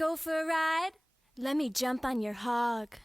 go for a ride? Let me jump on your hog.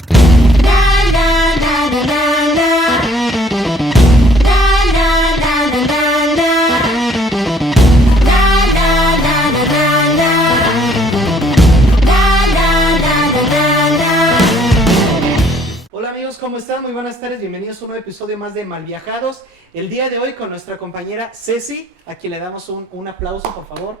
Hola amigos, ¿cómo están? Muy buenas tardes, bienvenidos a un nuevo episodio más de Malviajados. El día de hoy con nuestra compañera Ceci, a quien le damos un aplauso, por favor.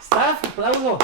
Staff, aplauso.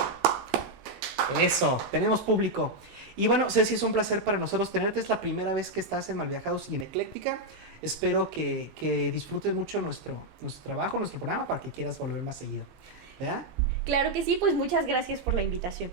Eso, tenemos público. Y bueno, Ceci, es un placer para nosotros tenerte. Es la primera vez que estás en Malviajados y en Ecléctica. Espero que disfrutes mucho nuestro trabajo, nuestro programa, para que quieras volver más seguido. ¿Verdad? Claro que sí, pues muchas gracias por la invitación.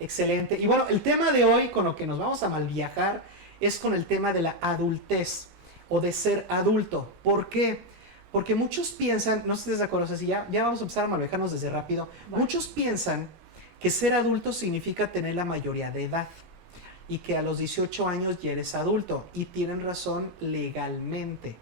Excelente. Y bueno, el tema de hoy con lo que nos vamos a malviajar es con el tema de la adultez o de ser adulto. ¿Por qué? Porque muchos piensan, no sé si estás de acuerdo, si ya vamos a empezar a malviajarnos desde rápido. Vale. Muchos piensan que ser adulto significa tener la mayoría de edad y que a los 18 años ya eres adulto, y tienen razón legalmente.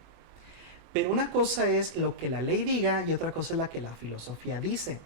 Pero una cosa es lo que la ley diga y otra cosa es la que la filosofía dice.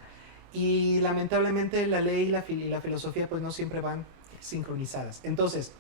Y lamentablemente la ley y la filosofía pues no siempre van sincronizadas. Entonces,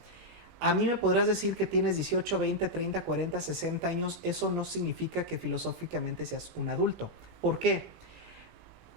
a mí me podrás decir que tienes 18, 20, 30, 40, 60 años, eso no significa que filosóficamente seas un adulto. ¿Por qué?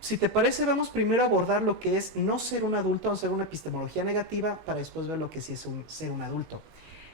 Si te parece, vamos primero a abordar lo que es no ser un adulto, o ser una epistemología negativa, para después ver lo que sí es ser un adulto.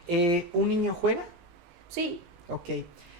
¿Un niño juega? Sí, Ok.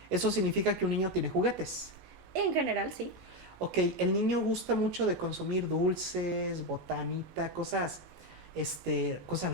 Eso significa que un niño tiene juguetes. en general sí. Ok, el niño gusta mucho de consumir dulces, botanita, cosas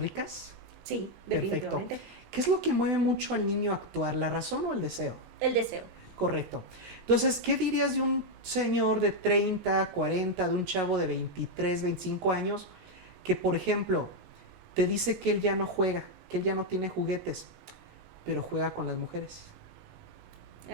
ricas. Sí, Perfecto. definitivamente. ¿Qué es lo que mueve mucho al niño a actuar? ¿La razón o el deseo? El deseo. Correcto. Entonces, ¿qué dirías de un señor de 30, 40, de un chavo de 23, 25 años, que, por ejemplo, te dice que él ya no juega, que él ya no tiene juguetes, pero juega con las mujeres?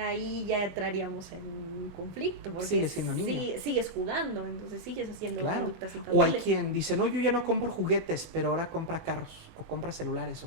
Ahí ya entraríamos en un conflicto, porque Sigue siendo niño. sigues jugando, entonces sigues haciendo Claro. conductas O hay infantiles. quien dice, no, yo ya no compro juguetes, pero ahora compra carros, o compra celulares,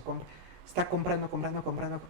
está comprando,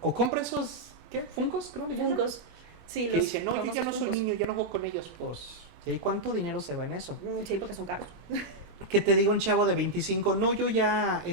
o compra esos, ¿qué? ¿Funkos? Creo que se llaman. Fungos. Sí, Que los dice, no, yo ya no famosos soy fungos. niño, ya no juego con ellos, pues, ¿y cuánto dinero se va en eso? Sí, porque son caros. Que te diga un chavo de 25, no, yo ya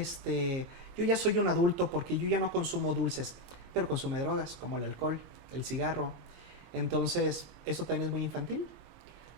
soy un adulto porque yo ya no consumo dulces, pero consume drogas, como el alcohol, el cigarro. Entonces, ¿eso también es muy infantil?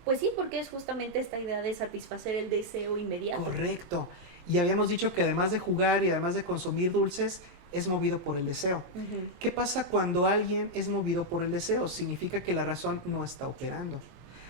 Pues sí, porque es justamente esta idea de satisfacer el deseo inmediato. Correcto. Y habíamos dicho que además de jugar y además de consumir dulces, es movido por el deseo. Ujú. ¿Qué pasa cuando alguien es movido por el deseo? Significa que la razón no está operando.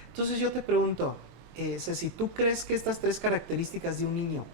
Entonces yo te pregunto, Ceci, ¿tú crees que estas tres características de un niño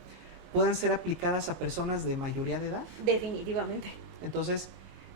puedan ser aplicadas a personas de mayoría de edad? Definitivamente. Entonces,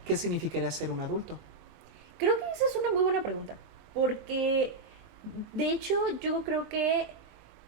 ¿qué significaría ser un adulto? Creo que esa es una muy buena pregunta, porque de hecho yo creo que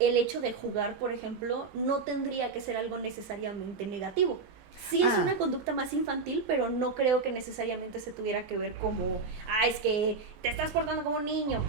el hecho de jugar, por ejemplo, no tendría que ser algo necesariamente negativo. Sí es una conducta más infantil, pero no creo que necesariamente se tuviera que ver como, es que te estás portando como un niño.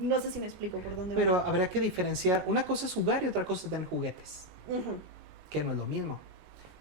No sé si me explico por dónde Pero va. habría que diferenciar, una cosa es jugar y otra cosa es tener juguetes, Ujú. que no es lo mismo.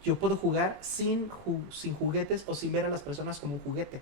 Yo puedo jugar sin juguetes o sin ver a las personas como un juguete,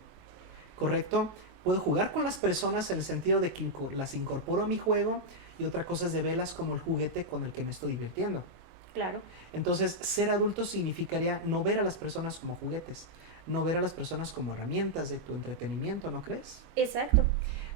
¿correcto? Puedo jugar con las personas en el sentido de que las incorporo a mi juego, y otra cosa es de verlas como el juguete con el que me estoy divirtiendo. Claro. Entonces, ser adulto significaría no ver a las personas como juguetes, no ver a las personas como herramientas de tu entretenimiento, ¿no crees? Exacto.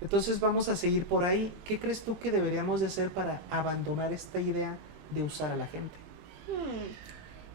Entonces vamos a seguir por ahí. ¿Qué crees tú que deberíamos de hacer para abandonar esta idea de usar a la gente?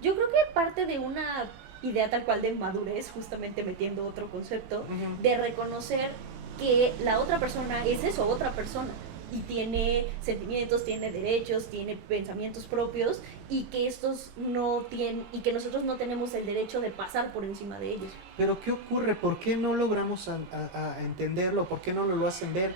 Yo creo que parte de una idea tal cual de madurez, justamente metiendo otro concepto, de reconocer que la otra persona es eso, otra persona, y tiene sentimientos, tiene derechos, tiene pensamientos propios, y que estos no tienen, y que nosotros no tenemos el derecho de pasar por encima de ellos. Pero ¿qué ocurre? ¿Por qué no logramos a entenderlo? ¿Por qué no lo hacen ver?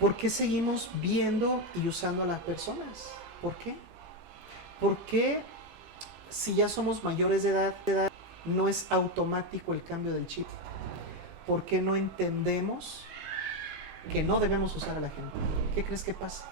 ¿Por qué seguimos viendo y usando a las personas? ¿Por qué? ¿Por qué, si ya somos mayores de edad, no es automático el cambio del chip? ¿Por qué no entendemos que no debemos usar a la gente? ¿Qué crees que pasa?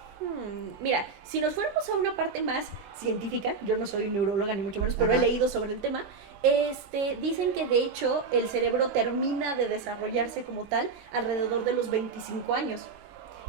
Mira, si nos fuéramos a una parte más científica, yo no soy neuróloga ni mucho menos, pero Ajá. he leído sobre el tema, dicen que de hecho el cerebro termina de desarrollarse como tal alrededor de los 25 años.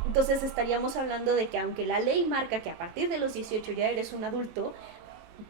Entonces estaríamos hablando de que aunque la ley marca que a partir de los 18 ya eres un adulto,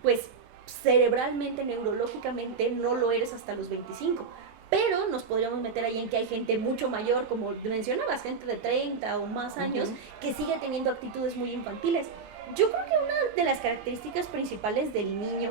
pues cerebralmente, neurológicamente no lo eres hasta los 25. Pero nos podríamos meter ahí en que hay gente mucho mayor, como mencionabas, gente de 30 o más años, que sigue teniendo actitudes muy infantiles. Yo creo que una de las características principales del niño,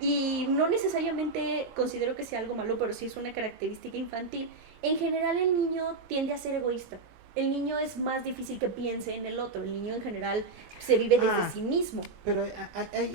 y no necesariamente considero que sea algo malo, pero sí es una característica infantil, en general el niño tiende a ser egoísta. El niño es más difícil que piense en el otro. El niño en general se vive desde sí mismo. Pero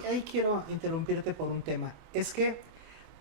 ahí quiero interrumpirte por un tema. Es que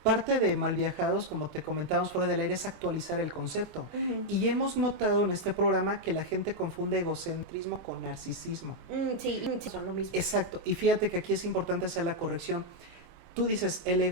parte de Malviajados, como te comentábamos fuera del aire, es actualizar el concepto. Y hemos notado en este programa que la gente confunde egocentrismo con narcisismo. Sí, son lo mismo. Exacto. Y fíjate que aquí es importante hacer la corrección. Tú dices, el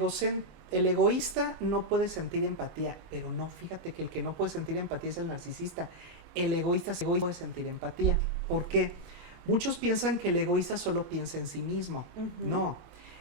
egoísta no puede sentir empatía, pero no, fíjate que el que no puede sentir empatía es el narcisista. El egoísta sí puede sentir empatía. ¿Por qué? Muchos piensan que el egoísta solo piensa en sí mismo. No.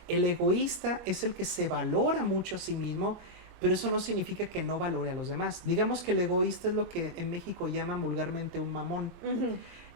El egoísta es el que se valora mucho a sí mismo, pero eso no significa que no valore a los demás. Digamos que el egoísta es lo que en México llaman vulgarmente un mamón.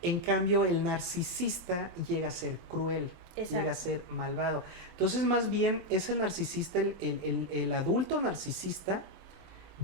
En cambio, el narcisista llega a ser cruel, llega a ser malvado. Entonces, más bien, es el narcisista, el adulto narcisista,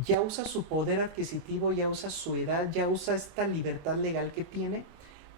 ya usa su poder adquisitivo, ya usa su edad, ya usa esta libertad legal que tiene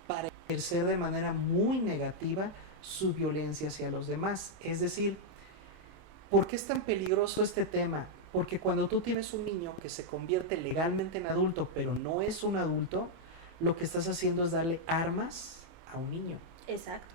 para ejercer de manera muy negativa su violencia hacia los demás. Es decir, ¿por qué es tan peligroso este tema? Porque cuando tú tienes un niño que se convierte legalmente en adulto, pero no es un adulto, lo que estás haciendo es darle armas a un niño. Exacto.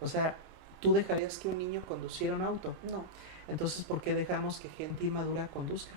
O sea, ¿tú dejarías que un niño conduciera un auto? No. Entonces, ¿por qué dejamos que gente inmadura conduzca?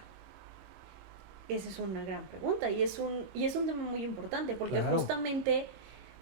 Esa es una gran pregunta y es un tema muy importante porque Claro. justamente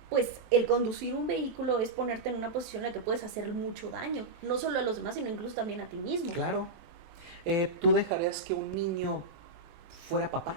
pues el conducir un vehículo es ponerte en una posición en la que puedes hacer mucho daño, no solo a los demás, sino incluso también a ti mismo. Claro. ¿Tú dejarías que un niño fuera papá?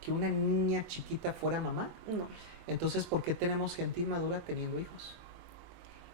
¿Que una niña chiquita fuera mamá? No. Entonces, ¿por qué tenemos gente inmadura teniendo hijos?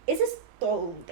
Ese es todo un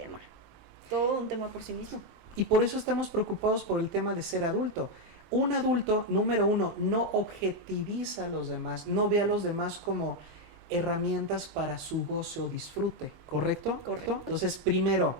tema por sí mismo. Y por eso estamos preocupados por el tema de ser adulto. Un adulto, número uno, no objetiviza a los demás, no ve a los demás como herramientas para su goce o disfrute, ¿correcto? Correcto. Entonces, primero,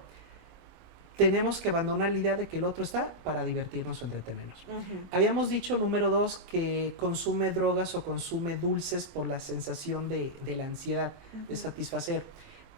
tenemos que abandonar la idea de que el otro está para divertirnos o entretenernos. Habíamos dicho, número dos, que consume drogas o consume dulces por la sensación de la ansiedad, de satisfacer.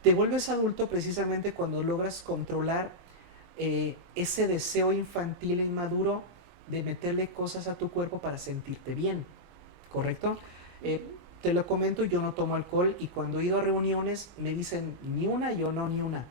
Te vuelves adulto precisamente cuando logras controlar ese deseo infantil e inmaduro de meterle cosas a tu cuerpo para sentirte bien, ¿correcto? Te lo comento, yo no tomo alcohol y cuando he ido a reuniones me dicen ni una, yo no, ni una.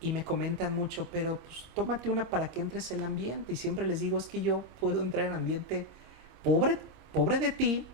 Y me comentan mucho, pero pues tómate una para que entres en el ambiente. Y siempre les digo, es que yo puedo entrar en ambiente pobre de ti,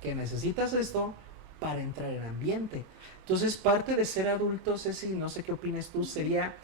que necesitas esto para entrar en ambiente. Entonces, parte de ser adultos, y no sé qué opines tú, sería,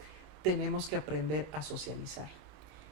tenemos que aprender a socializar.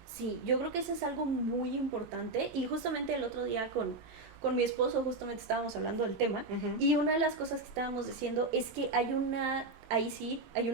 Sí, yo creo que eso es algo muy importante y justamente el otro día con mi esposo justamente estábamos hablando del tema y una de las cosas que estábamos diciendo es que hay una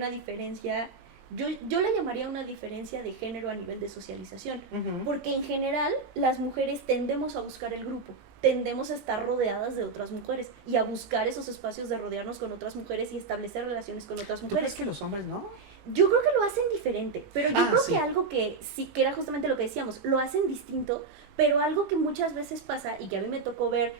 diferencia, yo la llamaría una diferencia de género a nivel de socialización, porque en general las mujeres tendemos a buscar el grupo, tendemos a estar rodeadas de otras mujeres y a buscar esos espacios de rodearnos con otras mujeres y establecer relaciones con otras mujeres. ¿Tú crees que los hombres no? Yo creo que lo hacen diferente, pero yo creo sí. que algo que sí, que era justamente lo que decíamos, lo hacen distinto, pero algo que muchas veces pasa y que a mí me tocó ver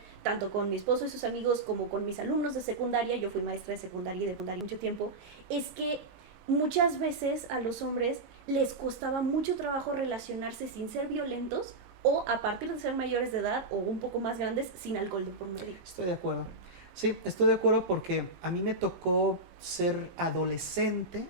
tanto con mi esposo y sus amigos como con mis alumnos de secundaria, yo fui maestra de secundaria y de secundaria mucho tiempo, es que muchas veces a los hombres les costaba mucho trabajo relacionarse sin ser violentos o a partir de ser mayores de edad o un poco más grandes sin alcohol de por medio. Estoy de acuerdo. Sí, estoy de acuerdo porque a mí me tocó ser adolescente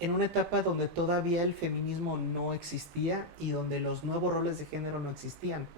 en una etapa donde todavía el feminismo no existía y donde los nuevos roles de género no existían.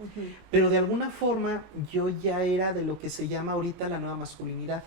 Pero de alguna forma yo ya era de lo que se llama ahorita la nueva masculinidad,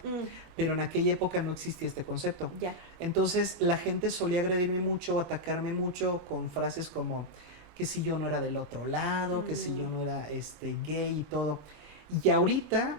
pero en aquella época no existía este concepto. Ya. Entonces la gente solía agredirme mucho, atacarme mucho con frases como que si yo no era del otro lado, que si yo no era gay y todo. Y ahorita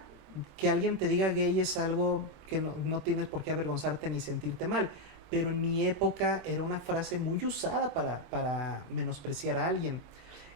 que alguien te diga gay es algo que no tienes por qué avergonzarte ni sentirte mal. Pero en mi época era una frase muy usada para menospreciar a alguien.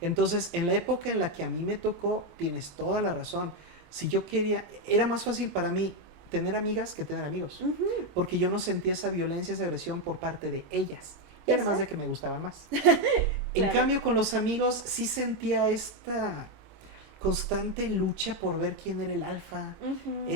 Entonces, en la época en la que a mí me tocó, tienes toda la razón. Si yo quería, era más fácil para mí tener amigas que tener amigos. Ujú. Porque yo no sentía esa violencia, esa agresión por parte de ellas. Y además de que me gustaban más. En Claro. cambio, con los amigos sí sentía esta constante lucha por ver quién era el alfa. Ujú.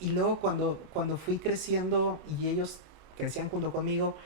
Y luego cuando fui creciendo y ellos crecían junto conmigo,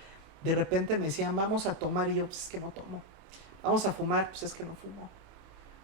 de repente me decían, vamos a tomar, y yo, pues es que no tomo. Vamos a fumar, pues es que no fumo.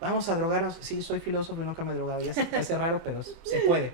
Vamos a drogarnos, sí, soy filósofo y nunca me he drogado, ya se parece raro, pero se puede.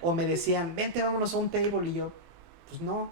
O me decían, vente, vámonos a un table, y yo, pues no.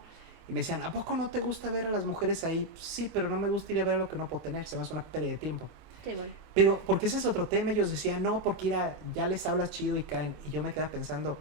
Y me decían, ¿a poco no te gusta ver a las mujeres ahí? Pues, sí, pero no me gusta ir a ver lo que no puedo tener, se me hace una pérdida de tiempo. Qué bueno. Pero, porque ese es otro tema, ellos decían, no, porque ya les hablas chido y caen. Y yo me quedaba pensando,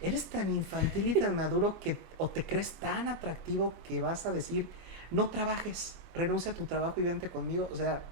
eres tan infantil y tan maduro que o te crees tan atractivo que vas a decir, no trabajes, renuncia a tu trabajo y vente conmigo. O sea,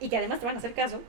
Y que además te van a hacer caso.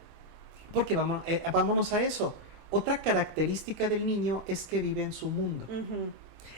porque vámonos a eso. Otra característica del niño es que vive en su mundo Ujú.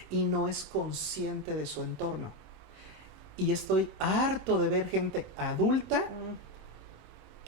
y no es consciente de su entorno. Y estoy harto de ver gente adulta Mm.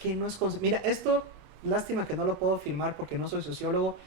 que no es consciente. Mira, esto, lástima que no lo puedo afirmar porque no soy sociólogo,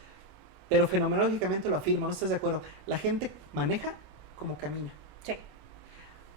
pero fenomenológicamente lo afirmo, ¿no estás de acuerdo? La gente maneja como camina. Sí.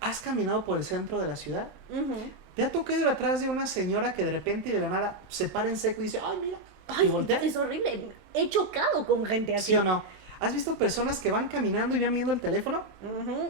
¿Has caminado por el centro de la ciudad? Ujú. ¿Te ha tocado ir atrás de una señora que de repente y de la nada se para en seco y dice, ay, mira, y Ay, voltea? es horrible. He chocado con gente así. ¿Sí o no? ¿Has visto personas que van caminando y van viendo el teléfono? Ujú.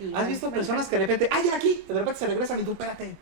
Y ¿Has visto personas que de repente, ¡ay, aquí! De repente se regresan y tú, espérate.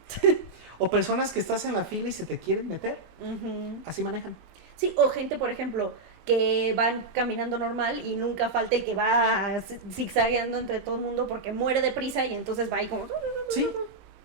O personas que estás en la fila y se te quieren meter. Ujú. Así manejan. Sí, o gente, por ejemplo, que van caminando normal y nunca falta el que va zigzagueando entre todo el mundo porque muere de prisa y entonces va ahí como... Sí,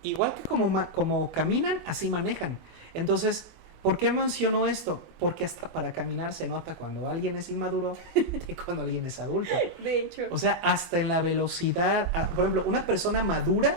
igual que como caminan, así manejan. Entonces, ¿por qué menciono esto? Porque hasta para caminar se nota cuando alguien es inmaduro y cuando alguien es adulto. De hecho. O sea, hasta en la velocidad, por ejemplo, una persona madura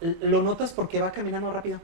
lo notas porque va caminando rápido,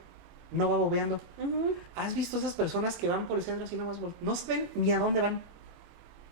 no va bobeando. Ujú. ¿Has visto esas personas que van por el centro así nomás? No saben ni a dónde van,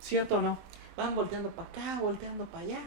¿cierto o no? Van volteando para acá, volteando para allá.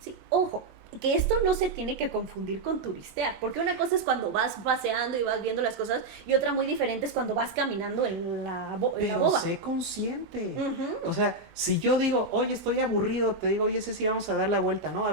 Sí, ojo, que esto no se tiene que confundir con turistear, porque una cosa es cuando vas paseando y vas viendo las cosas y otra muy diferente es cuando vas caminando en la Pero boba. sé consciente. Ujú. O sea, si yo digo, oye, estoy aburrido, te digo, oye, ese sí, vamos a dar la vuelta, ¿no?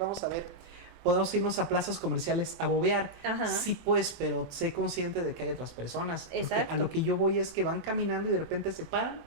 Vamos a ver. Podemos irnos a plazas comerciales a bobear. Ajá. Sí, pues, pero sé consciente de que hay otras personas. Porque Exacto. a lo que yo voy es que van caminando y de repente se paran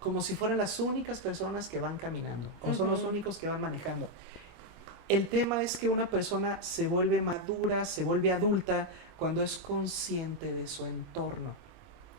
como si fueran las únicas personas que van caminando. O son los Ujú. únicos que van manejando. El tema es que una persona se vuelve madura, se vuelve adulta cuando es consciente de su entorno,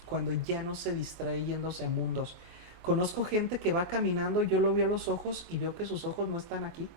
cuando ya no se distrae yéndose a mundos. Conozco gente que va caminando, yo lo veo a los ojos y veo que sus ojos no están aquí.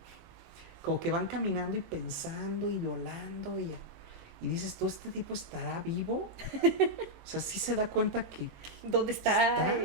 Como que van caminando y pensando y volando y dices, ¿tú este tipo estará vivo? O sea, sí se da cuenta que ¿Dónde está? está.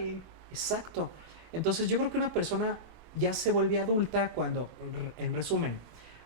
Exacto. Entonces yo creo que una persona ya se vuelve adulta cuando, en resumen,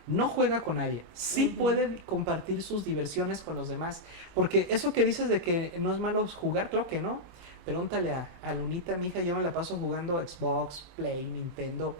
no juega con nadie. Sí Ujú. puede compartir sus diversiones con los demás. Porque eso que dices de que no es malo jugar, creo que no. Pregúntale a Lunita, mi hija, yo me la paso jugando Xbox, Play, Nintendo.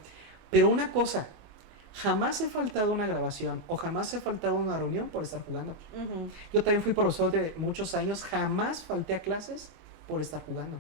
Pero una cosa, jamás he faltado una grabación o jamás he faltado una reunión por estar jugando. Ujú. Yo también fui profesor de muchos años, jamás falté a clases por estar jugando.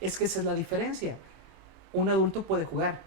Es que esa es la diferencia. Un adulto puede jugar,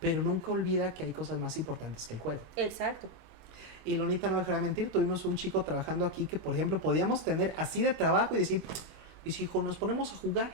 pero nunca olvida que hay cosas más importantes que el juego. Exacto. Y Lonita no dejará mentir, tuvimos un chico trabajando aquí que, por ejemplo, podíamos tener así de trabajo y decir, y si hijo, nos ponemos a jugar.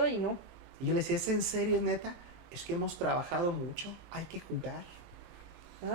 Ay, no. Y yo le decía, ¿es en serio, neta? Es que hemos trabajado mucho, hay que jugar.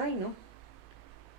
Ay, no.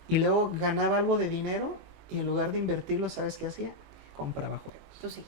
Y luego ganaba algo de dinero y en lugar de invertirlo, ¿sabes qué hacía? Compraba juegos. Tú sí.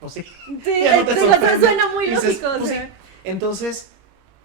Pues sí. Sí, Ya no te sorprende. suena muy Dices, lógico. o pues sea. sí. Entonces,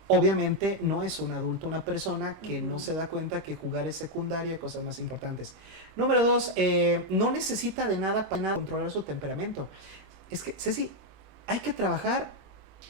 obviamente no es un adulto, una persona que no Ujú. se da cuenta que jugar es secundario y cosas más importantes. Número 2, no necesita de nada para controlar su temperamento. Es que, Ceci, hay que trabajar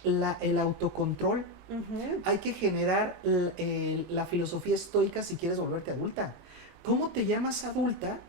el autocontrol, Ujú. hay que generar la filosofía estoica si quieres volverte adulta. ¿Cómo te llamas adulta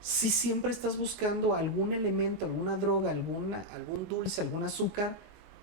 si siempre estás buscando algún elemento, alguna droga, algún dulce, algún azúcar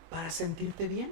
para sentirte bien?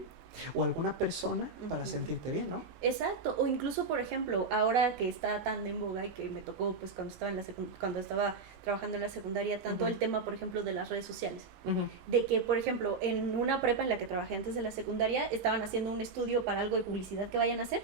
o alguna persona para Ujú. sentirte bien, ¿no? Exacto, o incluso, por ejemplo, ahora que está tan en boga y que me tocó pues cuando estaba cuando estaba trabajando en la secundaria, tanto Ujú. el tema, por ejemplo, de las redes sociales. Ujú. De que, por ejemplo, en una prepa en la que trabajé antes de la secundaria, estaban haciendo un estudio para algo de publicidad que vayan a hacer.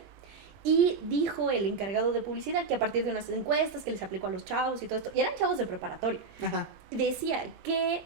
Y dijo el encargado de publicidad que a partir de unas encuestas que les aplicó a los chavos y todo esto, y eran chavos de preparatoria, Ajá. decía que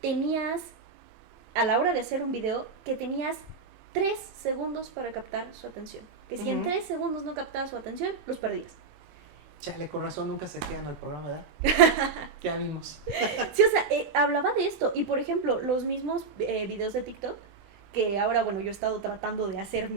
tenías, a la hora de hacer un video, que tenías 3 segundos para captar su atención. Que si en Ujú. 3 segundos no captabas su atención, los perdías. Chale, con razón nunca se quedan al programa, ¿verdad? Ya vimos. Sí, o sea, hablaba de esto. Y por ejemplo, los mismos videos de TikTok, que ahora, bueno, yo he estado tratando de hacer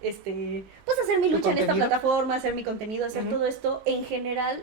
pues hacer mi ¿Tu lucha en esta contenido? plataforma, hacer mi contenido, hacer Ujú. todo esto. En general,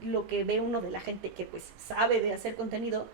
lo que ve uno de la gente que pues sabe de hacer contenido,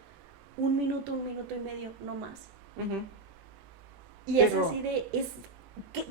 1 minuto y medio, no más. Ujú. Y Pero- es así de,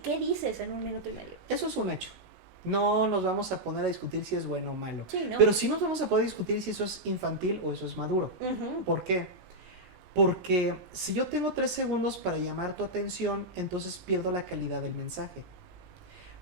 ¿qué dices en 1 minuto y medio? Eso es un hecho. No nos vamos a poner a discutir si es bueno o malo. Sí, ¿no? Pero sí nos vamos a poder discutir si eso es infantil o eso es maduro. Ujú. ¿Por qué? Porque si yo tengo 3 segundos para llamar tu atención, entonces pierdo la calidad del mensaje.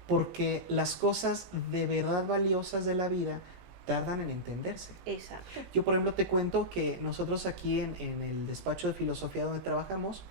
Porque las cosas de verdad valiosas de la vida tardan en entenderse. Exacto. Yo, por ejemplo, te cuento que nosotros aquí en el despacho de filosofía donde trabajamos,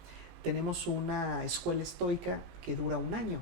tenemos una escuela estoica que dura 1 año.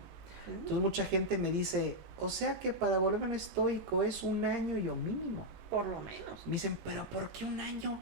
Entonces mucha gente me dice, o sea que para volverme un estoico es 1 año y yo mínimo. Por lo menos. Me dicen, pero ¿por qué 1 año?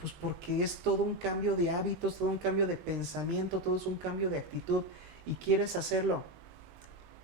Pues porque es todo un cambio de hábitos, todo un cambio de pensamiento, todo es un cambio de actitud y quieres hacerlo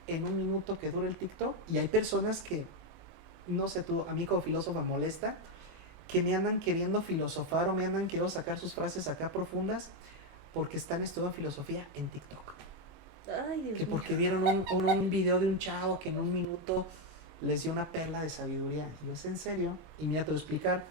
en 1 minuto que dure el TikTok. Y hay personas que, no sé tú, a mí como filósofa molesta, que me andan queriendo filosofar o me andan queriendo sacar sus frases acá profundas porque están estudiando filosofía en TikTok. Ay, Dios Que mío. porque vieron un video de un chavo que en 1 minuto les dio una perla de sabiduría. Y yo, ¿es en serio? Y mira, te voy a explicar.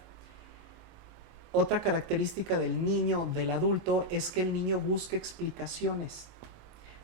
Otra característica del niño, del adulto, es que el niño busca explicaciones,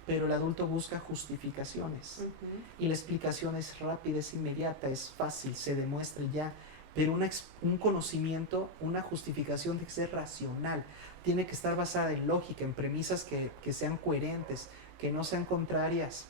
pero el adulto busca justificaciones. Ujú. Y la explicación es rápida, es inmediata, es fácil, se demuestra ya. Pero un conocimiento, una justificación tiene que ser racional, tiene que estar basada en lógica, en premisas que sean coherentes, que no sean contrarias.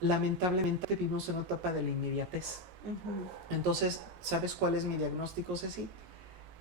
Lamentablemente vivimos en una etapa de la inmediatez. Ujú. Entonces, ¿sabes cuál es mi diagnóstico, Ceci?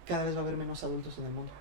Cada vez va a haber menos adultos en el mundo.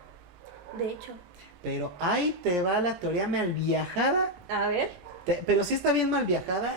De hecho. Pero ahí te va la teoría mal viajada, A ver. pero sí está bien mal viajada,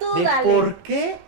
Tú de dale. por qué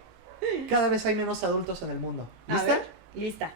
cada vez hay menos adultos en el mundo. A ¿Lista? ver. Lista.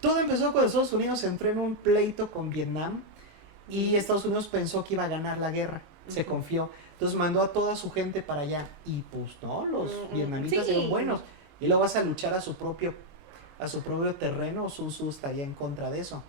Todo empezó cuando Estados Unidos entró en un pleito con Vietnam y Estados Unidos pensó que iba a ganar la guerra, se Ujú. confió. Entonces mandó a toda su gente para allá y pues no, los vietnamitas Sí. eran buenos. Y luego vas a luchar a su propio terreno, Sun Tzu está allá en contra de eso.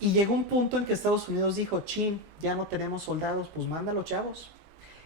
Y llegó un punto en que Estados Unidos dijo, chin, ya no tenemos soldados, pues mándalo, chavos.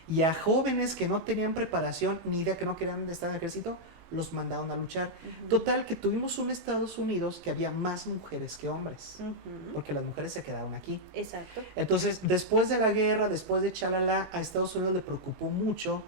Y a jóvenes que no tenían preparación, ni idea, que no querían estar en el ejército, los mandaron a luchar. Ujú. Total, que tuvimos un Estados Unidos que había más mujeres que hombres, Ujú. porque las mujeres se quedaron aquí. Exacto. Entonces, después de la guerra, después de chalala, a Estados Unidos le preocupó mucho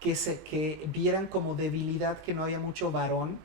que vieran como debilidad que no había mucho varón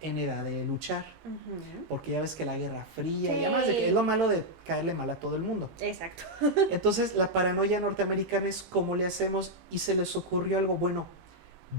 en edad de luchar. Ujú. Porque ya ves que la Guerra Fría, Sí. y además de que es lo malo de caerle mal a todo el mundo. Exacto. Entonces la paranoia norteamericana es cómo le hacemos, y se les ocurrió algo bueno.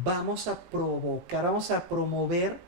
Vamos a provocar, vamos a promover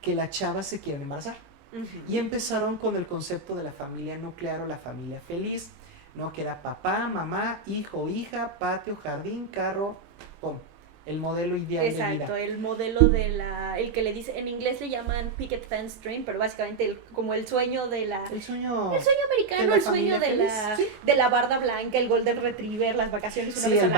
que la chava se quiera embarazar. Ujú. Y empezaron con el concepto de la familia nuclear o la familia feliz, ¿no? Que era papá, mamá, hijo, hija, patio, jardín, carro, pum. El modelo ideal de Exacto, vida. el modelo el que le dice, en inglés le llaman picket fence dream, pero básicamente como el sueño de la, El sueño, americano, la el sueño familia de feliz, la, sí. de la barda blanca, el golden retriever, las vacaciones una Sí, vez el al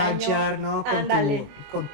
año. backyard, ¿no? Ándale. Con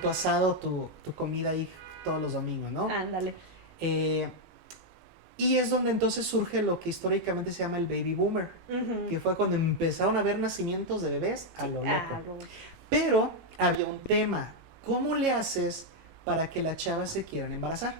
tu asado, tu comida ahí todos los domingos, ¿no? Ándale. Y es donde entonces surge lo que históricamente se llama el baby boomer, Ujú. que fue cuando empezaron a haber nacimientos de bebés a lo loco. Ah, no. Pero había un tema, ¿cómo le haces para que la chava se quieran embarazar?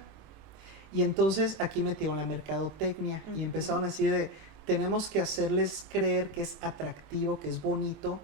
Y entonces aquí metieron la mercadotecnia y Ujú. empezaron a decir de, tenemos que hacerles creer que es atractivo, que es bonito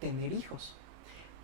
tener hijos.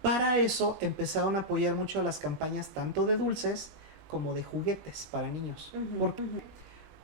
Para eso empezaron a apoyar mucho las campañas tanto de dulces como de juguetes para niños. Ujú. ¿Por qué? Ujú.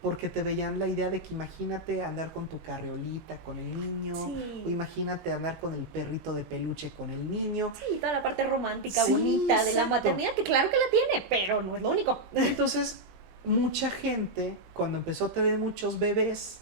porque te veían la idea de que imagínate andar con tu carriolita con el niño, Sí. o imagínate andar con el perrito de peluche con el niño. Sí, toda la parte romántica, Sí, bonita de la exacto. maternidad, que claro que la tiene, pero no es lo único. Entonces, mucha gente, cuando empezó a tener muchos bebés,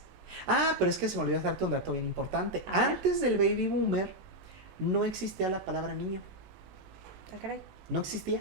pero es que se me olvidó darte un dato bien importante. A ver. Antes del baby boomer, no existía la palabra niño. Ah, caray. No existía.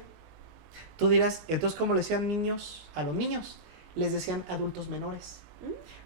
Tú dirás, entonces, ¿cómo le decían niños a los niños? Les decían adultos menores.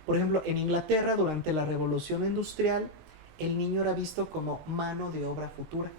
Por ejemplo, en Inglaterra, durante la Revolución Industrial, el niño era visto como mano de obra futura.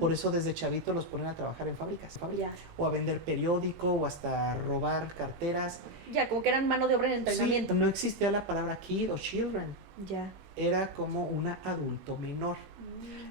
Por eso desde chavito los ponen a trabajar en fábricas. Ya. O a vender periódico, o hasta robar carteras. Ya, como que eran mano de obra en Sí, entrenamiento. no existía la palabra kid o children. Ya. Era como una adulto menor.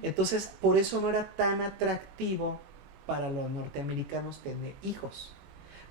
Entonces, por eso no era tan atractivo para los norteamericanos tener hijos.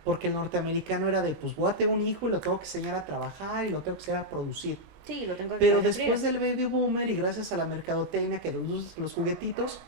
Porque el norteamericano era de, pues voy a tener un hijo y lo tengo que enseñar a trabajar y lo tengo que enseñar a producir. Sí, lo tengo que Pero cumplir. después del baby boomer y gracias a la mercadotecnia que los juguetitos,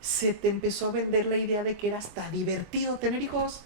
se te empezó a vender la idea de que era hasta divertido tener hijos.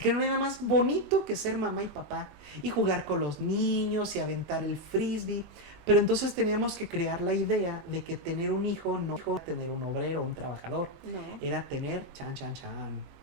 Que no era nada más bonito que ser mamá y papá y jugar con los niños y aventar el frisbee. Pero entonces teníamos que crear la idea de que tener un hijo no era tener un obrero, un trabajador. No. Era tener,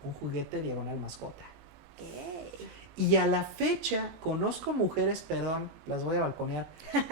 un juguete diagonal mascota. Ok. Y a la fecha conozco mujeres, perdón, las voy a balconear,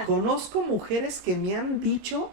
conozco mujeres que me han dicho,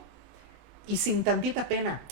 y sin tantita pena,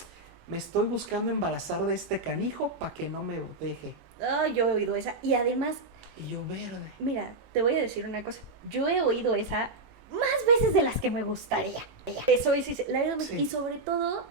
me estoy buscando embarazar de este canijo para que no me deje. Ay, yo he oído esa. Y además, Y yo, verde. mira, te voy a decir una cosa. Yo he oído esa más veces de las que me gustaría. Eso sí, la he oído más. Sí. Y sobre todo,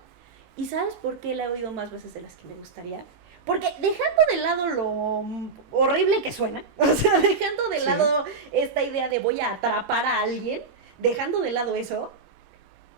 ¿y sabes por qué la he oído más veces de las que me gustaría? Porque dejando de lado lo horrible que suena, o sea, dejando de Sí. lado esta idea de voy a atrapar a alguien, dejando de lado eso,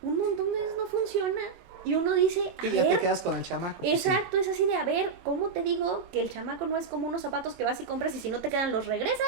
un montón de veces no funciona. Y uno dice, Y a ya te ver, quedas con el chamaco. pues sí. exacto, es así de, a ver, ¿cómo te digo que el chamaco no es como unos zapatos que vas y compras y si no te quedan los regresas?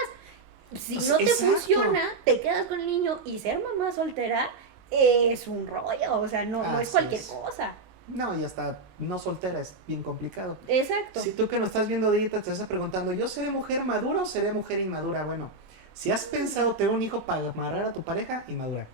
Si Pues, no te exacto. funciona, te quedas con el niño y ser mamá soltera es un rollo, o sea, no es Así cualquier es. cosa. No, y hasta no soltera es bien complicado. Exacto. Si tú que nos estás viendo ahorita te estás preguntando, ¿yo seré mujer madura o seré mujer inmadura? Bueno, si has pensado tener un hijo para amarrar a tu pareja, inmadura.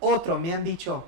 Otro, me han dicho,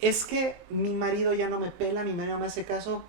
es que mi marido ya no me pela, mi marido no me hace caso,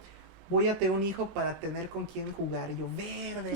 voy a tener un hijo para tener con quien jugar. Y yo, verde,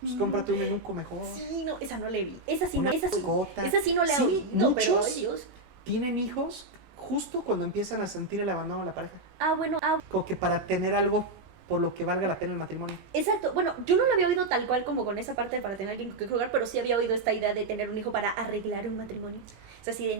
pues cómprate un menuco mejor. Sí, no, esa no le vi. Esa sí Una no, esa sí. mascota. Esa sí no le he Sí, oído, pero muchos. ay, Dios. Tienen hijos justo cuando empiezan a sentir el abandono de la pareja. Bueno, Como que para tener algo por lo que valga la pena el matrimonio. exacto. Bueno, yo no lo había oído tal cual como con esa parte de para tener alguien que jugar, pero sí había oído esta idea de tener un hijo para arreglar un matrimonio. O sea, si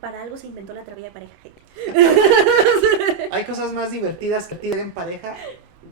para algo se inventó la terapia de pareja, gente. Hay cosas más divertidas que tener en pareja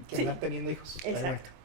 que Sí. andar teniendo hijos. Pero Exacto. bueno.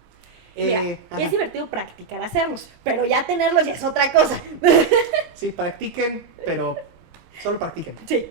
Mira, Ajá. es divertido practicar hacerlos, pero ya tenerlos ya es otra cosa. Sí, practiquen, pero solo practiquen. Sí.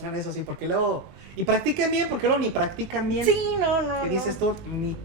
Hagan eso sí, porque luego... Y practiquen bien, porque luego ni practican bien. Sí, no. Que dices tú, ni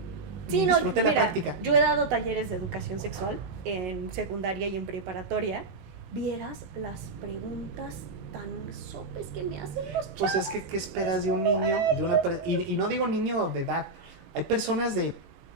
Sí, no, disfruté la mira, práctica. yo he dado talleres de educación sexual en secundaria y en preparatoria. Vieras las preguntas tan sopes que me hacen los chavos. Pues es que, ¿qué esperas de un niño? Y no digo niño de edad. Hay personas de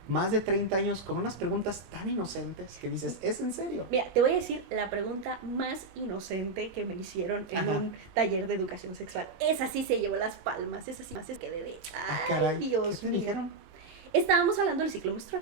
más de 30 años con unas preguntas tan inocentes que dices, ¿es en serio? Mira, te voy a decir la pregunta más inocente que me hicieron en Ajá. un taller de educación sexual. Esa sí se llevó las palmas, esa sí más es que de Ah, ay, caray. Dios ¿Qué te mío. dijeron? Estábamos hablando del ciclo menstrual.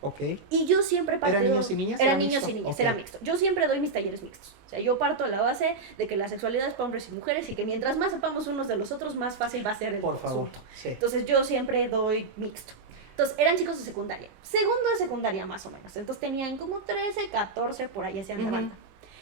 Ok. Y yo siempre parto... ¿Eran niños y niñas? Eran ¿Era niños mixto? y niñas, Ok. era mixto. Yo siempre doy mis talleres mixtos. O sea, yo parto de la base de que la sexualidad es para hombres y mujeres y que mientras más sepamos unos de los otros, más fácil va a ser el Por favor. asunto. Sí. Entonces yo siempre doy mixto. Entonces eran chicos de secundaria, segundo de secundaria más o menos. Entonces tenían como 13, 14, por ahí hacían la Ujú. banda.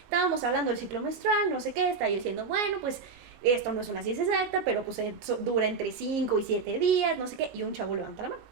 Estábamos hablando del ciclo menstrual, no sé qué, estaba yo diciendo, bueno, pues esto no es una ciencia exacta, pero pues dura entre 5 y 7 días, no sé qué. Y un chavo levanta la mano.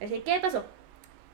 Le dice, ¿qué pasó?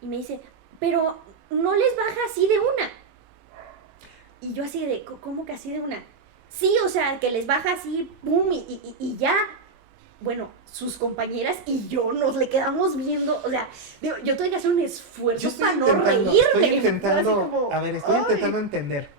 Y me dice, pero no les baja así de una. Y yo así de, ¿cómo que así de una? Sí, o sea, que les baja así, pum, y ya. Bueno, sus compañeras y yo nos le quedamos viendo, o sea, digo, yo tuve que hacer un esfuerzo Yo estoy para no intentando, reírme. Así como, a ver, estoy ay. intentando entender.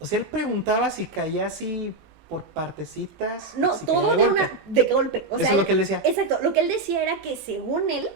O sea, él preguntaba si caía así por partecitas. No, si todo caía de golpe. O Eso sea, es lo que él decía. exacto, lo que él decía era que según él,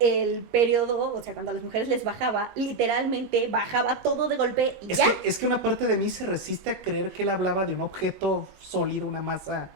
el periodo, o sea, cuando a las mujeres les bajaba, literalmente bajaba todo de golpe y ya. Es que una parte de mí se resiste a creer que él hablaba de un objeto sólido, una masa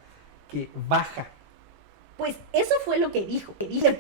que baja. Pues eso fue lo que dijo. Le Que algo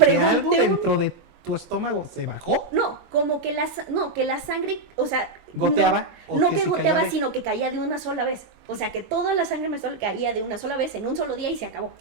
pregunté dentro de tu estómago se bajó, No, como que la sangre, o sea, goteaba. no que que se goteaba, caía de- sino que caía de una sola vez. O sea, que toda la sangre menstrual caía de una sola vez en un solo día y se acabó.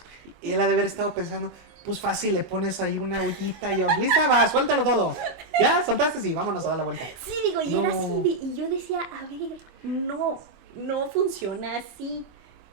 Y él ha de haber estado pensando, pues fácil, le pones ahí una ollita y yo, lista, va, suéltalo todo. Ya, soltaste, sí, vámonos a dar la vuelta. Sí, digo, y No. era así, y yo decía, a ver, no funciona así.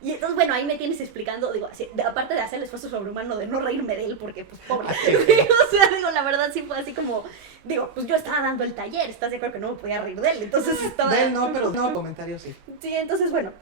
Y entonces, bueno, ahí me tienes explicando, digo, aparte de hacer el esfuerzo sobrehumano de no reírme de él, porque, pues, pobre. O sea, digo, la verdad sí fue así como, digo, pues yo estaba dando el taller, ¿estás de acuerdo que no me podía reír de él? Entonces estaba... De él no, pero no, comentarios sí. Sí, entonces, bueno,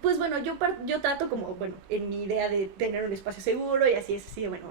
pues bueno, yo trato como, bueno, en mi idea de tener un espacio seguro y así es así, bueno,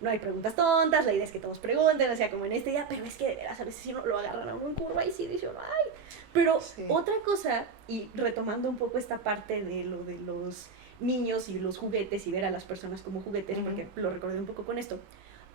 no hay preguntas tontas, la idea es que todos pregunten, o sea, como en este día, pero es que de veras a veces si no lo agarran a un curva y sí dice uno, ay, pero Sí. otra cosa, y retomando un poco esta parte de lo de los niños y los juguetes y ver a las personas como juguetes, Ujú. porque lo recordé un poco con esto,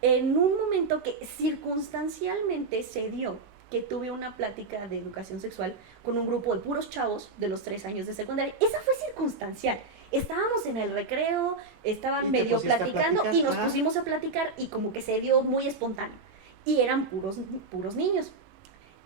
en un momento que circunstancialmente se dio, que tuve una plática de educación sexual con un grupo de puros chavos de los 3 años de secundaria. Esa fue circunstancial. Estábamos en el recreo, estaban ¿Y te medio pusiste a platicando platicar? y nos Ah. pusimos a platicar y como que se dio muy espontáneo. Y eran puros niños.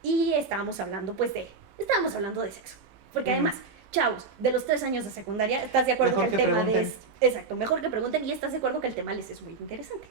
Y estábamos hablando de sexo. Porque Ujú. además, chavos, de los 3 años de secundaria, ¿estás de acuerdo Mejor que el que tema pregunten. Exacto, mejor que pregunten y estás de acuerdo que el tema les es muy interesante.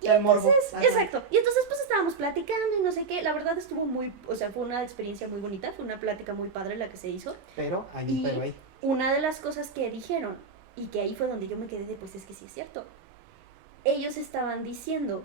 Y El morbo. entonces, Ajá. exacto. Y entonces pues estábamos platicando y no sé qué. La verdad estuvo o sea, fue una experiencia muy bonita, fue una plática muy padre la que se hizo. Pero ahí, Y- pero ahí. Una de las cosas que dijeron, y que ahí fue donde yo me quedé de, pues es que sí es cierto. Ellos estaban diciendo,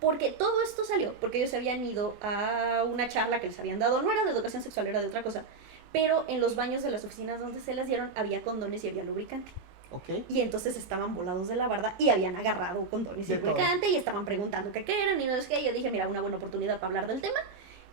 porque todo esto salió, porque ellos se habían ido a una charla que les habían dado, no era de educación sexual, era de otra cosa, pero en los baños de las oficinas donde se las dieron había condones y había lubricante. Ok. Y entonces estaban volados de la barda y habían agarrado condones y De todo. lubricante y estaban preguntando qué eran y no sé qué. Y yo dije, mira, una buena oportunidad para hablar del tema.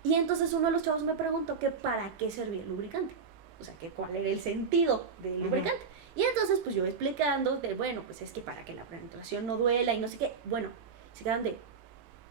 Y entonces uno de los chavos me preguntó que para qué servía el lubricante. O sea, que cuál era el sentido del Ujú. lubricante. Y entonces, pues yo explicando de, bueno, pues es que para que la penetración no duela y no sé qué. Bueno, se quedan de,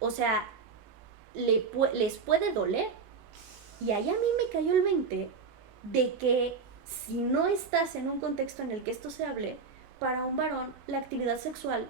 o sea, les puede doler. Y ahí a mí me cayó el 20 de que si no estás en un contexto en el que esto se hable, para un varón la actividad sexual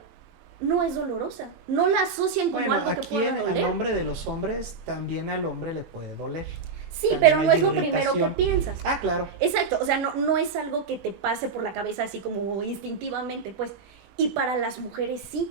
no es dolorosa. No la asocian como Bueno, algo que aquí pueda en el doler. nombre de los hombres, también al hombre le puede doler. Sí, también pero no hay es lo primero que irritación. piensas. Ah, claro. Exacto, o sea, no es algo que te pase por la cabeza así como instintivamente, pues. Y para las mujeres sí.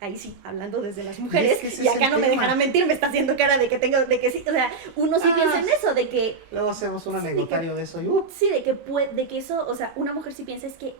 Ahí sí, hablando desde las mujeres, que ese y es acá el no me tema. dejarán mentir, me está haciendo cara de que sí, o sea, uno sí Ah. piensa en eso, de que Luego hacemos un Sí, anecdotario de eso y sí, de que eso, o sea, una mujer sí piensa es que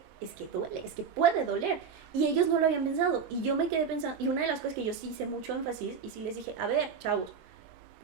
duele, es que puede doler. Y ellos no lo habían pensado. Y yo me quedé pensando, y una de las cosas que yo sí hice mucho énfasis, y sí les dije, a ver, chavos,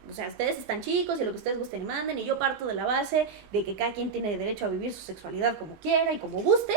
o sea, ustedes están chicos y lo que ustedes gusten y manden, y yo parto de la base de que cada quien tiene derecho a vivir su sexualidad como quiera y como guste,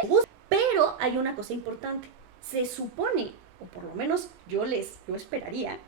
pero hay una cosa importante. Se supone, o por lo menos yo esperaría,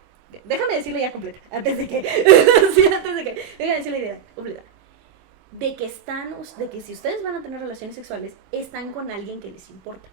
déjame decirlo ya completa, antes de que, déjame decir la idea completa. De que si ustedes van a tener relaciones sexuales, están con alguien que les importa.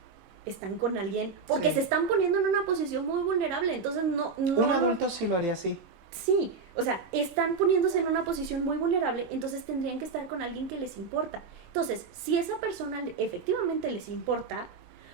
Están con alguien, porque Sí. se están poniendo en una posición muy vulnerable, entonces no. un adulto sí lo haría así. Sí, o sea, están poniéndose en una posición muy vulnerable, entonces tendrían que estar con alguien que les importa. Entonces, si esa persona efectivamente les importa,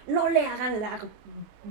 no le hagan la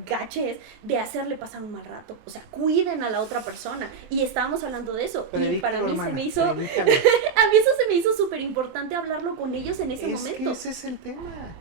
gachez de hacerle pasar un mal rato. O sea, cuiden a la otra persona. Y estábamos hablando de eso. Y para mí se me hizo, a mí eso se me hizo súper importante hablarlo con ellos en ese Es que momento. ese es el tema.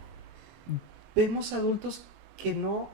Vemos adultos que no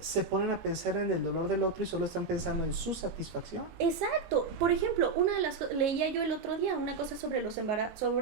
se ponen a pensar en el dolor del otro y solo están pensando en su satisfacción. Exacto. Por ejemplo, una de las leía yo el otro día una cosa sobre los embarazos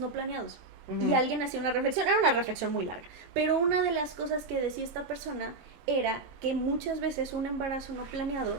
no planeados. Y alguien hacía una reflexión, era una reflexión muy larga, pero una de las cosas que decía esta persona era que muchas veces un embarazo no planeado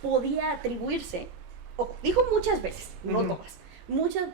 podía atribuirse, ojo, dijo muchas veces, no Ujú. todas,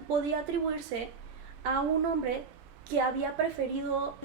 podía atribuirse a un hombre que había preferido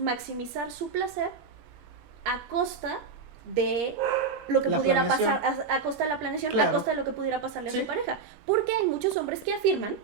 maximizar su placer a costa de lo que La pudiera planeación. pasar, a costa de la planeación, Claro. a costa de lo que pudiera pasarle a Sí. su pareja. Porque hay muchos hombres que afirman,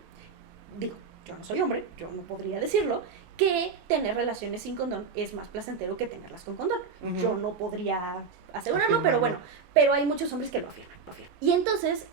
digo, yo no soy hombre, yo no podría decirlo, que tener relaciones sin condón es más placentero que tenerlas con condón. Ujú. Yo no podría asegurar, no, pero bueno, pero hay muchos hombres que lo afirman. Y entonces,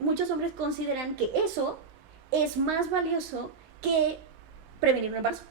muchos hombres consideran que eso es más valioso que prevenir un embarazo.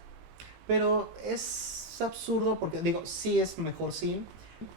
Pero es absurdo porque, digo, sí es mejor sí,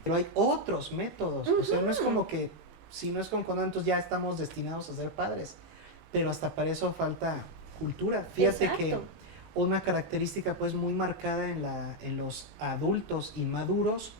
pero hay otros métodos. O sea, no es como que, si no es como cuando entonces ya estamos destinados a ser padres, pero hasta para eso falta cultura. Fíjate Exacto. que una característica pues muy marcada en los adultos inmaduros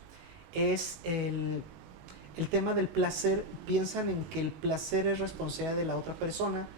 es el tema del placer. Piensan en que el placer es responsabilidad de la otra persona,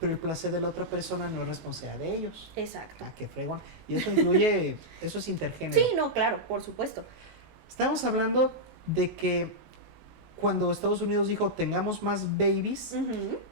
pero el placer de la otra persona no es responsabilidad de ellos. Exacto. Ah, qué fregón. Y eso incluye, eso es intergénero. Sí, no, claro, por supuesto. Estamos hablando de que cuando Estados Unidos dijo tengamos más babies,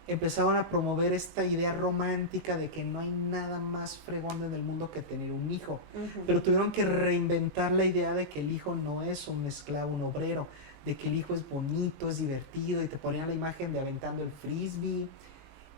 empezaron a promover esta idea romántica de que no hay nada más fregón en el mundo que tener un hijo. Pero tuvieron que reinventar la idea de que el hijo no es un esclavo, un obrero, de que el hijo es bonito, es divertido, y te ponían la imagen de aventando el frisbee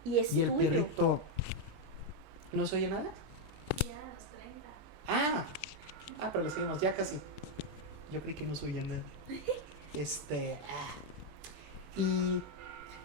Y es y el tuyo. perrito. ¿No se oye nada? Ya, los 30. Pero le seguimos, ya casi. Yo creí que no se oía nada. Y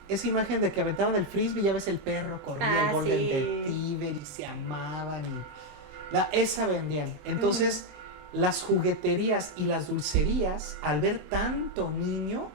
esa imagen de que aventaban el frisbee, ya ves el perro, corría el golden sí. retriever y se amaban. Esa vendían. Entonces, las jugueterías y las dulcerías, al ver tanto niño,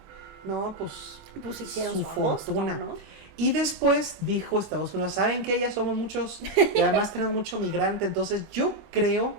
no, pues hicieron su agosto, fortuna. ¿no? Y después dijo Estados Unidos, ¿saben qué? Ya somos muchos y además tenemos mucho migrante, entonces yo creo,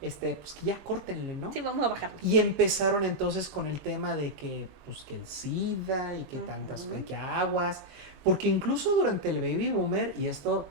pues que ya córtenle, ¿no? Sí, vamos a bajarlo. Y empezaron entonces con el tema de que, pues que el SIDA y que tantas, que aguas, porque incluso durante el baby boomer, y esto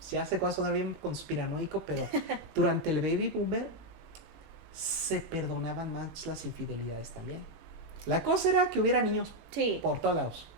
se hace va a sonar bien conspiranoico, pero durante el baby boomer se perdonaban más las infidelidades también. La cosa era que hubiera niños Sí. por todos lados.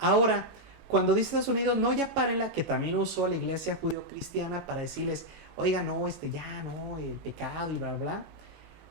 Ahora, cuando dice Estados Unidos, no, ya párenla, que también usó la iglesia judío-cristiana para decirles, oiga, no, ya no, el pecado y bla, bla.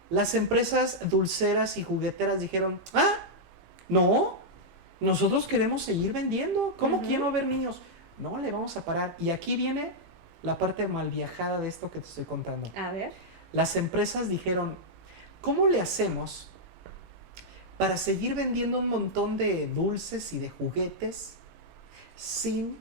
Las empresas dulceras y jugueteras dijeron, no, nosotros queremos seguir vendiendo. ¿Cómo quiero ver niños? No, le vamos a parar. Y aquí viene la parte mal viajada de esto que te estoy contando. A ver. Las empresas dijeron, ¿cómo le hacemos para seguir vendiendo un montón de dulces y de juguetes sin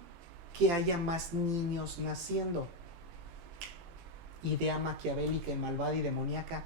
que haya más niños naciendo? Idea maquiavélica y malvada y demoníaca.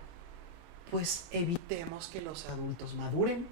Pues evitemos que los adultos maduren.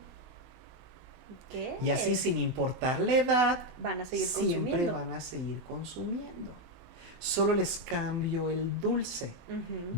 ¿Qué? Y así, sin importar la edad, Van a seguir siempre consumiendo. van a seguir consumiendo. Solo les cambio el dulce.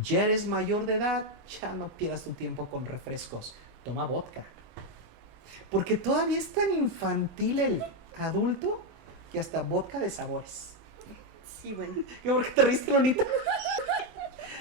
Ya eres mayor de edad, ya no pierdas tu tiempo con refrescos. Toma vodka. Porque todavía es tan infantil el adulto que hasta vodka de sabores. Sí, bueno. ¿Por qué te riste, Lunita?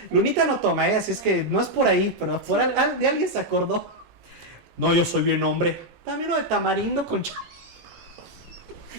Lunita no toma, así es que no es por ahí, pero de alguien se acordó. No, yo soy bien hombre. Dame uno de tamarindo con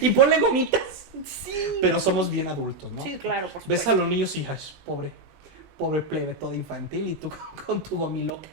y ponle gomitas. Sí. Pero somos bien adultos, ¿no? Sí, claro, por supuesto. Ves a los niños y ay, pobre plebe, todo infantil, y tú con tu gomiloca.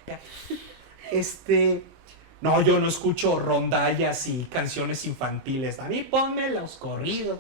No, yo no escucho rondallas y canciones infantiles. A mí ponme los corridos.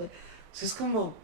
Es como,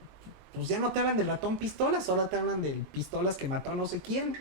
pues ya no te hablan del ratón pistolas, ahora te hablan de pistolas que mató a no sé quién.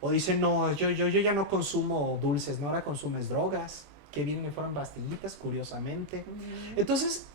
O dicen, no, yo ya no consumo dulces, no, ahora consumes drogas, que vienen fueron pastillitas, curiosamente. Entonces,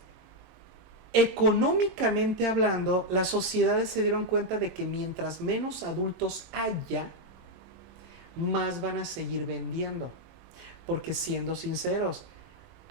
económicamente hablando, las sociedades se dieron cuenta de que mientras menos adultos haya, más van a seguir vendiendo. Porque siendo sinceros,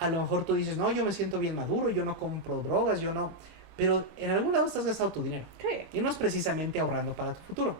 a lo mejor tú dices, no, yo me siento bien maduro, yo no compro drogas, yo no... Pero en algún lado estás gastando tu dinero. Sí. Y no es precisamente ahorrando para tu futuro.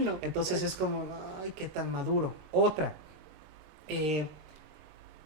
No. Entonces es como, ay, qué tan maduro. Otra,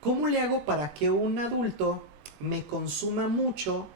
¿cómo le hago para que un adulto me consuma mucho?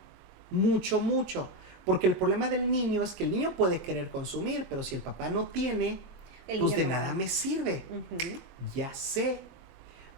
Porque el problema del niño es que el niño puede querer consumir, pero si el papá no tiene, El pues de niño no. nada me sirve. Ya sé.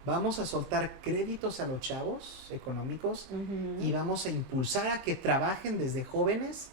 Vamos a soltar créditos a los chavos económicos y vamos a impulsar a que trabajen desde jóvenes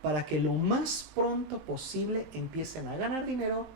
para que lo más pronto posible empiecen a ganar dinero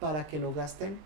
para que lo gasten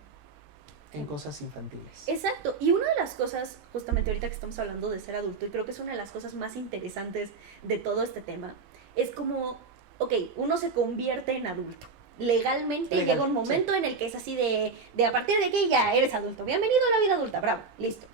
en cosas infantiles. Exacto, y una de las cosas, justamente ahorita que estamos hablando de ser adulto, y creo que es una de las cosas más interesantes de todo este tema, es como, ok, uno se convierte en adulto, Legalmente Legal, llega un momento en el que es así de a partir de que ya eres adulto. Bienvenido a la vida adulta, bravo, listo.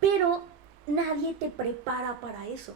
Pero nadie te prepara para eso.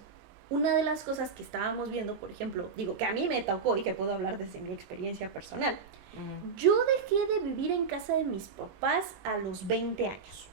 Una de las cosas que estábamos viendo, por ejemplo, digo que a mí me tocó y que puedo hablar desde mi experiencia personal. Yo dejé de vivir en casa de mis papás a los 20 años.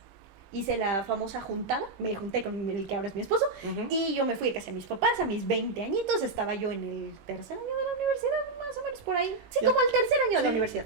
Hice la famosa juntada, me junté con el que ahora es mi esposo, Ujú. y yo me fui a casa de mis papás a mis 20 añitos. Estaba yo en el tercer año de la universidad, más o menos por ahí. Sí, Ya. como el tercer año de la Sí. universidad.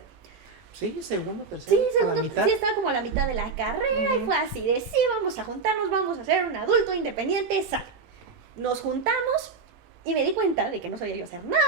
Sí, segundo, tercero, Sí, a la segundo, mitad. sí, estaba como a la mitad de la carrera y Ujú. fue así de sí, vamos a juntarnos, vamos a ser un adulto independiente, sale. Nos juntamos y me di cuenta de que no sabía yo hacer nada.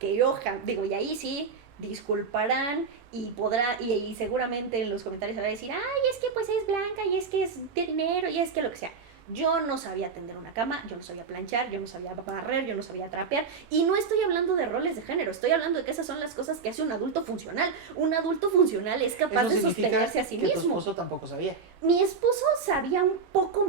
Que yo, digo, y ahí sí, disculparán y podrá, y seguramente en los comentarios se va a decir, ay, es que pues es blanca, y es que es de dinero, y es que lo que sea. Yo no sabía tender una cama, yo no sabía planchar, yo no sabía barrer, yo no sabía trapear. Y no estoy hablando de roles de género, estoy hablando de que esas son las cosas que hace un adulto funcional. Un adulto funcional es capaz Eso de significa sostenerse a sí que tu mismo. esposo tampoco sabía. Mi esposo sabía un poco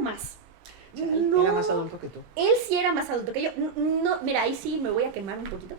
más. Chale, No, Era más adulto que tú. él sí era más adulto que yo. No, mira, ahí sí me voy a quemar un poquito.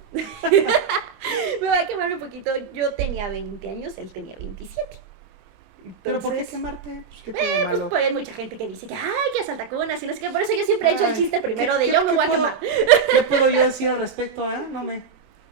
Me voy a quemar un poquito. Yo tenía 20 años, él tenía 27. ¿Pero por qué Entonces, quemarte? Pues, ¿qué tiene de pues malo? por ahí hay mucha gente que dice que, ay, que saltacunas y no sé qué. Por eso yo siempre he hecho el Ay, chiste primero ¿qué- de qué- yo me qué voy a puedo- quemar. ¿Qué puedo yo decir al respecto? No me...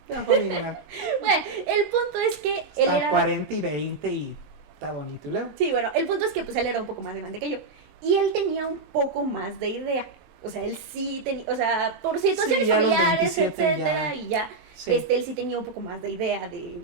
Ya no puedo ni nada. Bueno, el punto es que él Está era... 40 y 20 y está bonito. Y luego, Sí, bueno, el punto es que pues él era un poco más grande que yo. Y él tenía un poco más de idea. O sea, él sí tenía, o sea, por situaciones ya a los familiares, 27 etcétera, ya. y ya, sí. él sí tenía un poco más de idea de,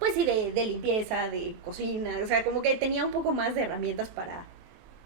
pues sí, de limpieza, de cocina, o sea, como que tenía un poco más de herramientas para,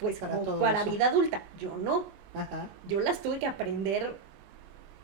pues, Para como todo para eso. vida adulta. Yo no, Ajá. yo las tuve que aprender,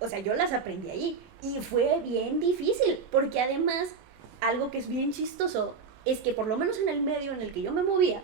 o sea, yo las aprendí ahí, y fue bien difícil, porque además, algo que es bien chistoso, es que por lo menos en el medio en el que yo me movía,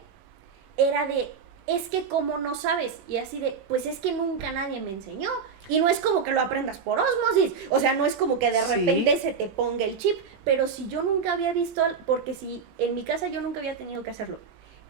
era de, es que como no sabes, y así de, pues es que nunca nadie me enseñó, y no es como que lo aprendas por ósmosis, o sea, no es como que de Sí. repente se te ponga el chip, pero si yo nunca había visto, porque si en mi casa yo nunca había tenido que hacerlo,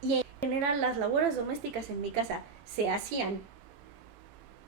y en general las labores domésticas en mi casa se hacían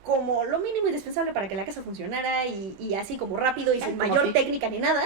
como lo mínimo indispensable para que la casa funcionara, y así como rápido y sin como mayor aquí. técnica ni nada,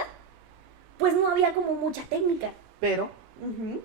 pues no había como mucha técnica. Pero Ujú.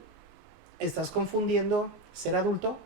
estás confundiendo ser adulto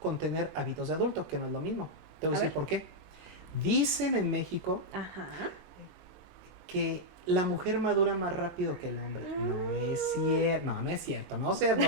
con tener hábitos de adulto, que no es lo mismo. Te voy a A decir ver. por qué. Dicen en México Ajá. que la mujer madura más rápido que el hombre. No es cierto, no es cierto, no seas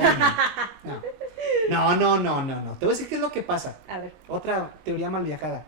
no. Te voy a decir qué es lo que pasa. A ver. Otra teoría mal viajada.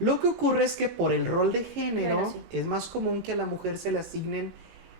Lo que ocurre es que por el rol de género Bueno, sí. es más común que a la mujer se le asignen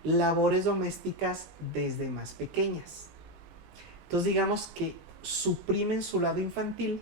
labores domésticas desde más pequeñas. Entonces digamos que suprimen su lado infantil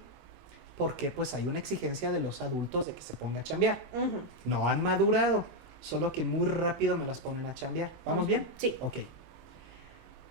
porque pues hay una exigencia de los adultos de que se ponga a chambear. Ujú. No han madurado, solo que muy rápido me las ponen a chambear. ¿Vamos bien? Sí. Ok.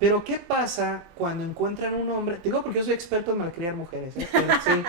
Pero ¿qué pasa cuando encuentran un hombre? Te digo porque yo soy experto en malcriar mujeres. Pero sí,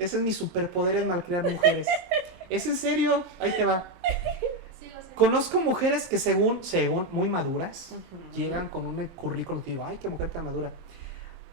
ese es mi superpoder, en malcriar mujeres. ¿Es en serio? Ahí te va. Sí, lo sé. Conozco mujeres que según muy maduras, Ujú. llegan con un currículum que digo, ay, qué mujer tan madura.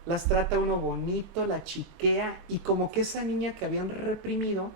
Las trata uno bonito, la chiquea, y como que esa niña que habían reprimido,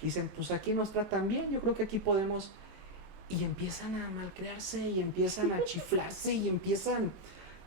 dicen, pues aquí nos tratan bien, yo creo que aquí podemos... Y empiezan a malcrearse, y empiezan a chiflarse, y empiezan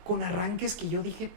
con arranques que yo dije,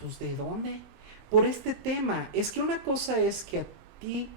pues ¿de dónde? Por este tema. Es que una cosa es que a ti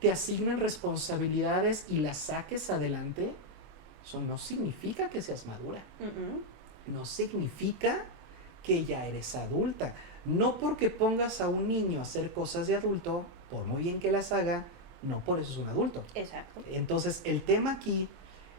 te asignen responsabilidades y las saques adelante, eso no significa que seas madura. Ujú. No significa que ya eres adulta. No porque pongas a un niño a hacer cosas de adulto, por muy bien que las haga, no por eso es un adulto. Exacto. Entonces, el tema aquí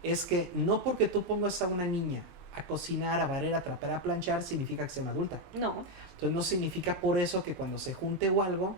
es que no porque tú pongas a una niña a cocinar, a barrer, a trapear, a planchar, significa que sea una adulta. No. Entonces, no significa por eso que cuando se junte o algo,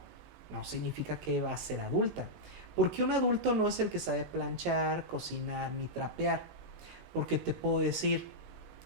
no significa que va a ser adulta. Porque un adulto no es el que sabe planchar, cocinar, ni trapear. Porque te puedo decir,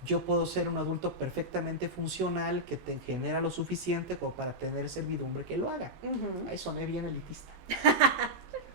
yo puedo ser un adulto perfectamente funcional que te genera lo suficiente como para tener servidumbre que lo haga. Ujú. Ahí soné bien elitista.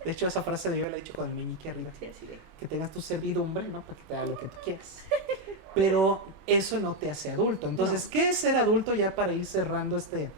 De hecho, esa frase yo la he dicho con el meñique arriba. Sí, así de. Que tengas tu servidumbre, ¿no? Para que te haga lo que tú quieras. Pero eso no te hace adulto. Entonces, ¿qué es ser adulto ya para ir cerrando este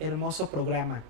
hermoso programa?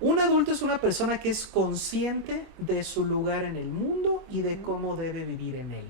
Un adulto es una persona que es consciente de su lugar en el mundo y de cómo debe vivir en él.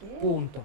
¿Qué? Punto.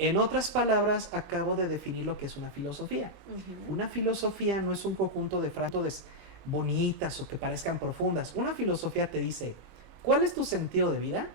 En otras palabras, acabo de definir lo que es una filosofía. Ujú. Una filosofía no es un conjunto de frases bonitas o que parezcan profundas. Una filosofía te dice, ¿cuál es tu sentido de vida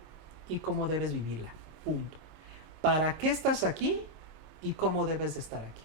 y cómo debes vivirla? Punto. ¿Para qué estás aquí y cómo debes de estar aquí?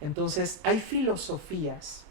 Entonces, hay filosofías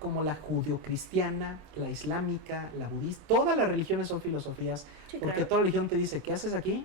como la judio-cristiana, la islámica, la budista. Todas las religiones son filosofías, Sí, porque claro. toda religión te dice qué haces aquí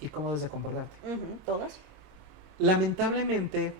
y cómo debes de comportarte. Ujú, todas. Lamentablemente,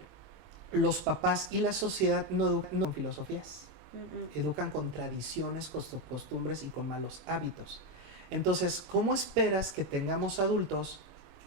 los papás y la sociedad no educan con filosofías, Ujú. educan con tradiciones, costumbres y con malos hábitos. Entonces, ¿cómo esperas que tengamos adultos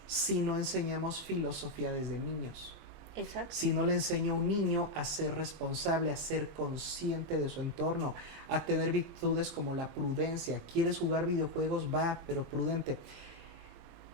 si no enseñamos filosofía desde niños? Exacto. Si no le enseño a un niño a ser responsable, a ser consciente de su entorno, a tener virtudes como la prudencia. ¿Quieres jugar videojuegos? Va, pero prudente.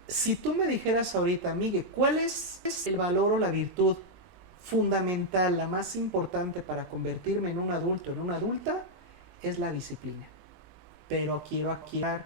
Si tú me dijeras ahorita, Miguel, ¿cuál es el valor o la virtud fundamental, la más importante para convertirme en un adulto, en una adulta? Es la disciplina. Pero quiero aclarar,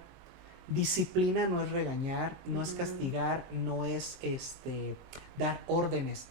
disciplina no es regañar, no es castigar, no es dar órdenes.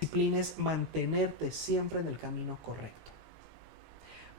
Disciplina es mantenerte siempre en el camino correcto.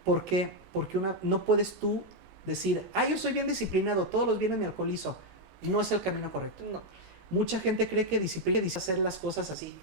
¿Por qué? Porque no puedes tú decir, yo soy bien disciplinado, todos los viernes me alcoholizo. No es el camino correcto. No. Mucha gente cree que disciplina dice hacer las cosas así.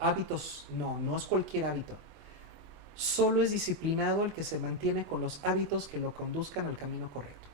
Hábitos, no es cualquier hábito. Solo es disciplinado el que se mantiene con los hábitos que lo conduzcan al camino correcto.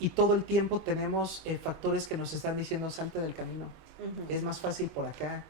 Y todo el tiempo tenemos factores que nos están diciendo salte del camino. Ujú. Es más fácil por acá.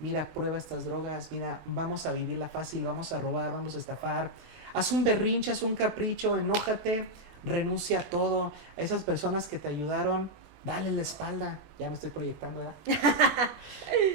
Mira, prueba estas drogas. Mira, vamos a vivirla fácil, vamos a robar, vamos a estafar. Haz un berrinche, haz un capricho, enójate, renuncia a todo. A esas personas que te ayudaron, dale la espalda. Ya me estoy proyectando, ¿verdad?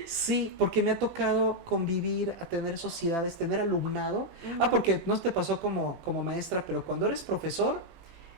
Sí, porque me ha tocado convivir, a tener sociedades, tener alumnado. Ujú. Porque no te pasó como maestra, pero cuando eres profesor,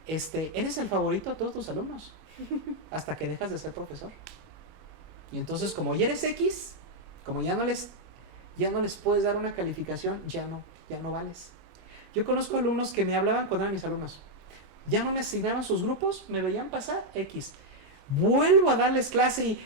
eres el favorito de todos tus alumnos. Hasta que dejas de ser profesor. Y entonces, como ya eres X, como ya no les puedes dar una calificación, ya no vales. Yo conozco alumnos que me hablaban cuando eran mis alumnos. Ya no me asignaron sus grupos, me veían pasar X. Vuelvo a darles clase y,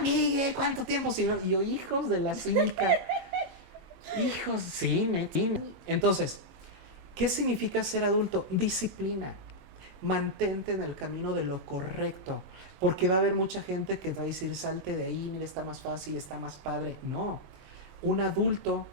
Miguel, ¿cuánto tiempo? Y yo, hijos de la cinca. Hijos, sí. Entonces, ¿qué significa ser adulto? Disciplina. Mantente en el camino de lo correcto. Porque va a haber mucha gente que va a decir, salte de ahí, mira, está más fácil, está más padre. No. Un adulto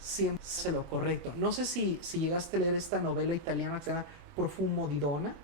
siempre hace lo correcto. No sé si llegaste a leer esta novela italiana que se llama Profumo di Donna,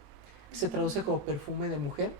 que se traduce como perfume de mujer.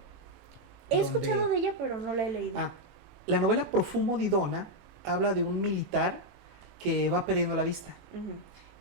He escuchado de ella, pero no la he leído. La novela Profumo di Donna habla de un militar que va perdiendo la vista. Ujú.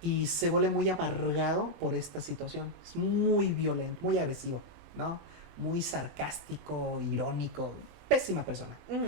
Y se vuelve muy amargado por esta situación. Es muy violento, muy agresivo, ¿no? Muy sarcástico, irónico, pésima persona. Ujú.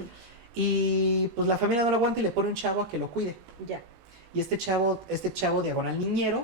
Y pues la familia no lo aguanta y le pone un chavo a que lo cuide. Ya. Y este chavo diagonal niñero,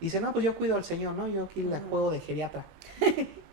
dice, no, pues yo cuido al señor, ¿no? Yo aquí la juego de geriatra.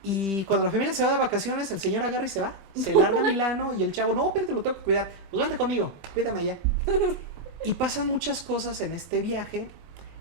Y cuando la familia se va de vacaciones, el señor agarra y se va. Se larga a Milano y el chavo, no, pero te lo tengo que cuidar. Pues vente conmigo, cuídame allá. Y pasan muchas cosas en este viaje.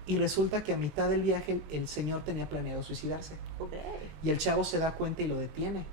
Y resulta que a mitad del viaje el señor tenía planeado suicidarse. Ok. Y el chavo se da cuenta y lo detiene.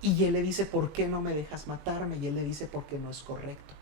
Y él le dice, ¿por qué no me dejas matarme? Y él le dice, porque no es correcto,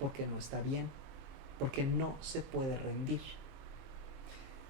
porque no está bien, porque no se puede rendir.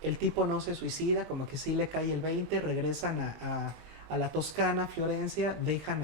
El tipo no se suicida, como que sí le cae el 20, regresan a la Toscana, Florencia, dejan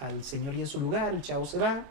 al señor y en su lugar, el chavo se va.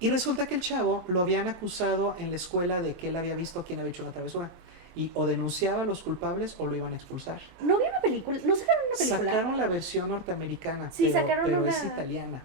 Y resulta que el chavo lo habían acusado en la escuela de que él había visto a quien había hecho una travesura. Y o denunciaba a los culpables o lo iban a expulsar. ¿No había una película? ¿No sacaron una película? Sacaron la versión norteamericana, Sí, pero, sacaron pero una... es italiana.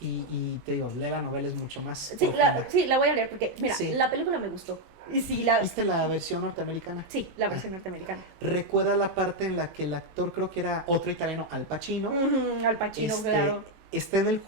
Y te digo, leer la novela es mucho más Sí, profunda. la voy a leer porque, mira, Sí. la película me gustó. Y sí, ¿Viste la versión norteamericana? Sí, la versión norteamericana. Recuerda la parte en la que el actor, creo que era otro italiano, Al Pacino, Ujú, Al Pacino, claro. está en el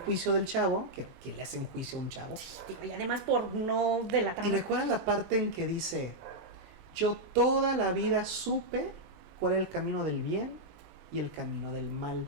juicio del chavo, que le hacen juicio a un chavo. Sí, y además por no Y delatar. recuerda la parte en que dice, yo toda la vida supe cuál era el camino del bien y el camino del mal.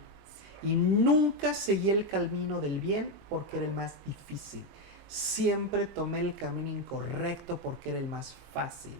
Y nunca seguí el camino del bien porque era el más difícil. Siempre tomé el camino incorrecto porque era el más fácil.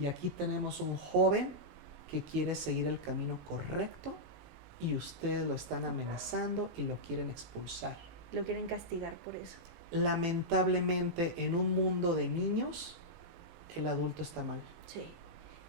Y aquí tenemos un joven que quiere seguir el camino correcto y ustedes lo están amenazando y lo quieren expulsar. Lo quieren castigar por eso. lamentablemente en un mundo de niños, el adulto está mal. Sí.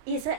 Y ese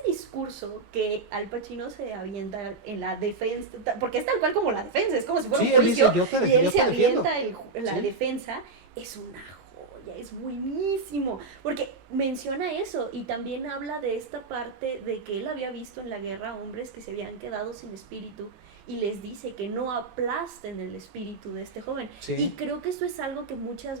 discurso que Al Pacino se avienta en la defensa, porque es tal cual como la defensa, es como si fuera Sí, un él juicio, dice, y él yo se te defiendo. avienta la Sí. defensa, es una joya, es buenísimo, porque menciona eso y también habla de esta parte de que él había visto en la guerra hombres que se habían quedado sin espíritu y les dice que no aplasten el espíritu de este joven. Sí. Y creo que esto es algo que muchas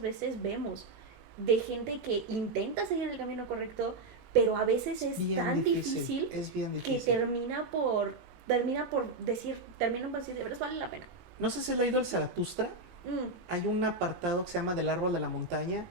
veces vemos de gente que intenta seguir el camino correcto, pero a veces es Bien tan difícil es bien que difícil. terminan por decir, de verdad vale la pena. No sé si has leído el Zaratustra. Hay un apartado que se llama Del árbol de la montaña,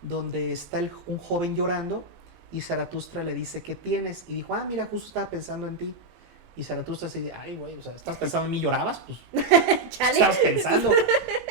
donde está un joven llorando y Zaratustra le dice, ¿qué tienes? Y dijo, mira, justo estaba pensando en ti. Y Zaratustra se dice, ay, güey, o sea, ¿estás pensando en mí? ¿Llorabas? Pues, Chale. estabas pensando.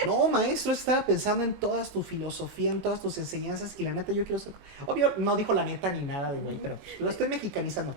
No, maestro, estaba pensando en todas tu filosofía, en todas tus enseñanzas, y la neta yo quiero ser... Obvio, no dijo la neta ni nada de güey, pero lo estoy mexicanizando.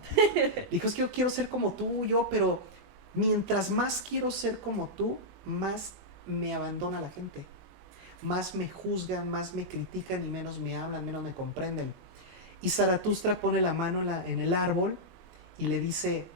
Dijo, es que yo quiero ser como tú, pero mientras más quiero ser como tú, más me abandona la gente. Más me juzgan, más me critican y menos me hablan, menos me comprenden. Y Zaratustra pone la mano en el árbol y le dice,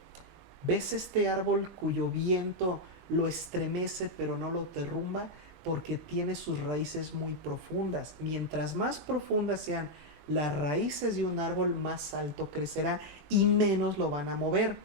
¿ves este árbol cuyo viento lo estremece pero no lo derrumba? Porque tiene sus raíces muy profundas. Mientras más profundas sean las raíces de un árbol, más alto crecerá y menos lo van a mover.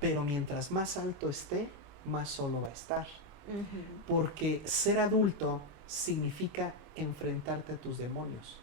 Pero mientras más alto esté, más solo va a estar. Porque ser adulto significa enfrentarte a tus demonios.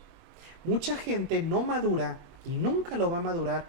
Mucha gente no madura y nunca lo va a madurar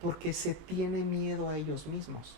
porque se tiene miedo a ellos mismos.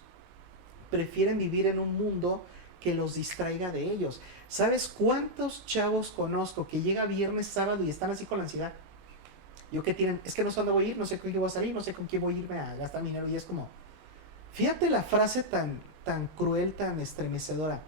Prefieren vivir en un mundo que los distraiga de ellos. ¿Sabes cuántos chavos conozco que llega viernes, sábado y están así con la ansiedad? Yo que tienen, es que no sé dónde voy a ir, no sé con quién voy a salir, no sé con quién voy a irme a gastar dinero. Y es como, fíjate la frase tan cruel, tan estremecedora.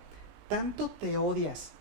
Tanto te odias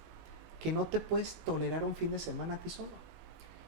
que no te puedes tolerar un fin de semana a ti solo.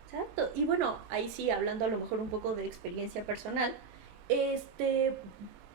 Exacto. Y bueno, ahí sí, hablando a lo mejor un poco de experiencia personal,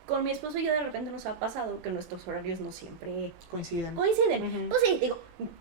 con mi esposo y yo de repente nos ha pasado que nuestros horarios no siempre Coinciden. Pues sí, digo,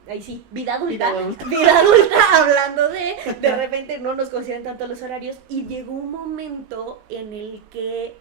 ahí sí, vida adulta, Vida adulta. hablando de repente no nos coinciden tanto los horarios y llegó un momento en el que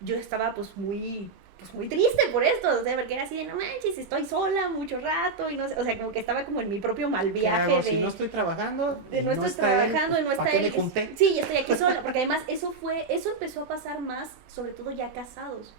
yo estaba pues muy triste por esto, o sea, porque era así de no manches, estoy sola mucho rato y no sé, o sea, como que estaba como en mi propio mal viaje si no estoy trabajando, no estoy trabajando y no está ¿para qué él. me junté? Sí, estoy aquí sola, porque además eso empezó a pasar más, sobre todo ya casados.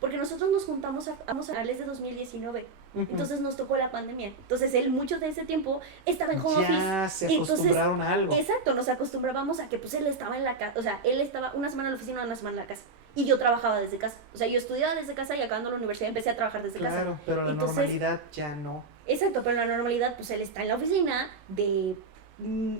Porque nosotros nos juntamos a finales de 2019, entonces nos tocó la pandemia. Entonces él mucho de ese tiempo estaba en home office. Ya se acostumbraron a algo. Exacto, nos acostumbrábamos a que pues él estaba en la casa, o sea, él estaba una semana en la oficina, una semana en la casa. Y yo trabajaba desde casa. O sea, yo estudiaba desde casa y acabando la universidad empecé a trabajar desde casa. Claro, pero la normalidad ya no. Exacto, pero en la normalidad pues él está en la oficina de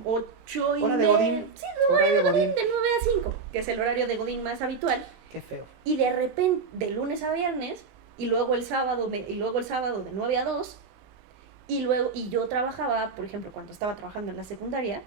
8 y Hora de media. Godín. Sí, horario de Godín de 9 a 5, que es el horario de Godín más habitual. Qué feo. Y de repente, de lunes a viernes, y luego el sábado de 9 a 2, y yo trabajaba, por ejemplo, cuando estaba trabajando en la secundaria,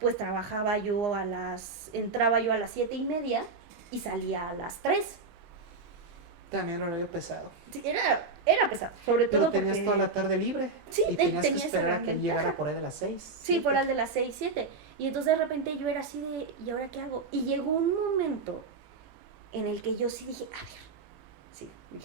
pues entraba yo a las 7:30 y salía a las 3. También horario pesado. Sí, era pesado, sobre Pero todo tenías porque... toda la tarde libre. Sí, y tenías que tenía esa esperar a gran que él ventaja. llegara por ahí de las 6. Sí, por ahí de las 6, 7. Y entonces de repente yo era así de, ¿y ahora qué hago? Y llegó un momento en el que yo sí dije,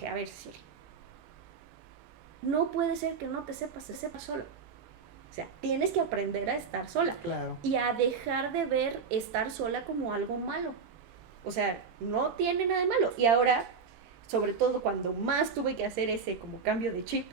a ver, Siri. No puede ser que no te sepas sola. O sea, tienes que aprender a estar sola. Claro. Y a dejar de ver estar sola como algo malo. O sea, no tiene nada de malo. Y ahora, sobre todo cuando más tuve que hacer ese como cambio de chip,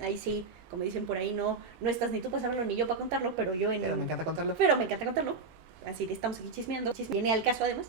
ahí sí, como dicen por ahí, no estás ni tú para saberlo ni yo para contarlo, pero yo en... Pero me encanta contarlo. Pero me encanta contarlo. Así de estamos aquí chismeando. Viene al caso además.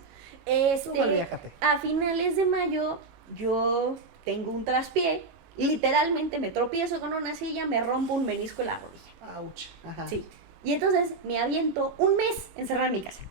Tú viájate. A finales de mayo yo tengo un traspié. Literalmente me tropiezo con una silla, me rompo un menisco en la rodilla. Ouch. Ajá. Sí. Y entonces me aviento un mes encerrada en mi casa.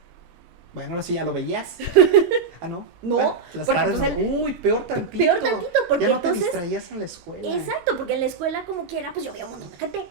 Bueno, ahora sí ya lo veías. Ah, ¿no? No, Bueno, las porque, tardes, pues, uy, peor tantito. Peor tantito, porque ya no te entonces... distraías en la escuela. Exacto, porque en la escuela como quiera, pues yo veía un montón de gente.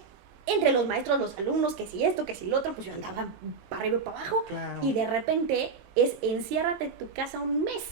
Entre los maestros, los alumnos, que si esto, que si lo otro, pues yo andaba para arriba y para abajo. Claro. Y de repente es enciérrate en tu casa un mes.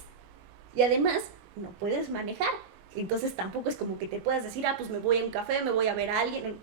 Y además no puedes manejar. Entonces tampoco es como que te puedas decir, pues me voy a un café, me voy a ver a alguien.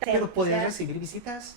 Pero o podías sea, recibir visitas.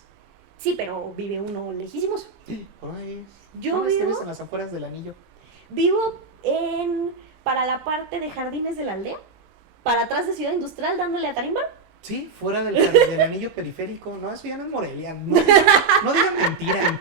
sí, pero vive uno lejísimos. Ay, Yo ¿dónde vivo, vives en las afueras del anillo? vivo para la parte de Jardines de la Aldea, para atrás de Ciudad Industrial, dándole a Tarimba. Sí, fuera del anillo periférico. No, eso ya no es Morelia. No digan mentira.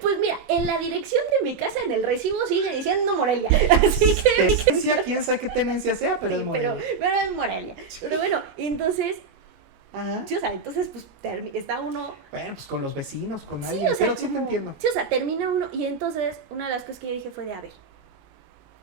Pues mira, en la dirección de mi casa, en el recibo, sigue diciendo Morelia. Así que... Tenencia, quién sabe qué tenencia sea, pero Sí, es Morelia. pero es Morelia. Pero bueno, entonces, Ajá. sí, o sea, entonces pues está uno... Bueno, pues con los vecinos, con Sí, alguien. o sea, Pero sí te como- entiendo. sí, o sea, termina uno y entonces una de las cosas que yo dije fue de, a ver,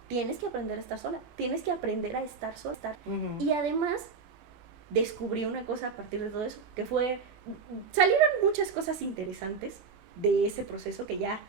tienes que aprender a estar sola, tienes que aprender a estar sola. Ujú. Y además descubrí una cosa a partir de todo eso, que fue, salieron muchas cosas interesantes de ese proceso que ya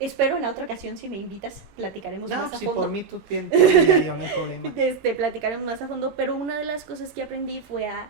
espero en la otra ocasión, si me invitas, platicaremos No, más a pues si fondo. por mí tú tienes diario, no hay problema. Platicaremos más a fondo, pero una de las cosas que aprendí fue a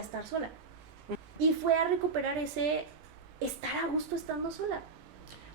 estar sola. Y fue a recuperar ese estar a gusto estando sola.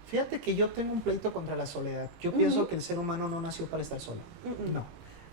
Fíjate que yo tengo un pleito contra la soledad. Yo pienso que el ser humano no nació para estar solo.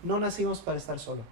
No nacimos para estar solo.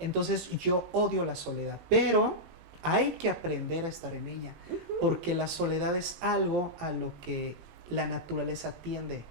Entonces yo odio la soledad, pero hay que aprender a estar en ella, porque la soledad es algo a lo que la naturaleza tiende.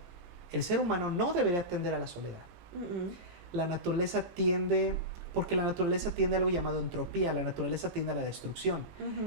El ser humano no debería tender a la soledad. La naturaleza tiende, porque la naturaleza tiende a algo llamado entropía, la naturaleza tiende a la destrucción,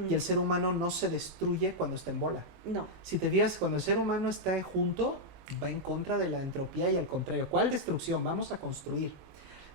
y el ser humano no se destruye cuando está en bola. No. Si te fijas, cuando el ser humano está junto, va en contra de la entropía y al contrario. ¿Cuál destrucción? Vamos a construir.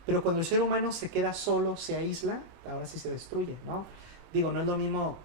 Pero cuando el ser humano se queda solo, se aísla, ahora sí se destruye, ¿no? Digo, no es lo mismo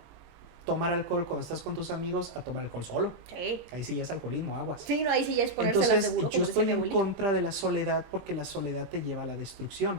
tomar alcohol cuando estás con tus amigos a tomar alcohol solo. Sí. Ahí sí ya es alcoholismo, aguas. Sí, no, ahí sí ya es ponérselas Entonces, seguro, yo como decía estoy mi en abuelita. contra de la soledad porque la soledad te lleva a la destrucción.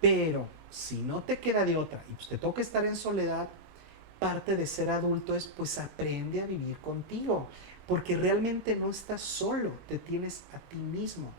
Pero si no te queda de otra y pues te toca estar en soledad, parte de ser adulto es pues aprende a vivir contigo. Porque realmente no estás solo, te tienes a ti mismo.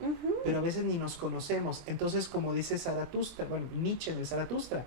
Pero a veces ni nos conocemos. Entonces, como dice Zaratustra, bueno, Nietzsche de Zaratustra,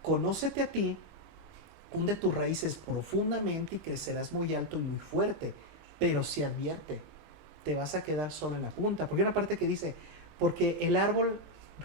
conócete a ti, hunde tus raíces profundamente y crecerás muy alto y muy fuerte. Pero si advierte, te vas a quedar solo en la punta. Porque hay una parte que dice, porque el árbol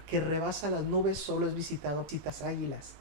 que rebasa las nubes solo es visitado por visitas águilas.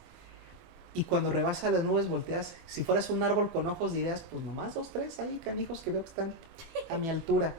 Y cuando rebasa las nubes volteas, si fueras un árbol con ojos dirías, pues nomás 2, 3 ahí canijos que veo que están a mi altura.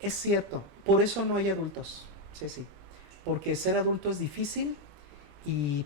Es cierto, por eso no hay adultos, sí, porque ser adulto es difícil y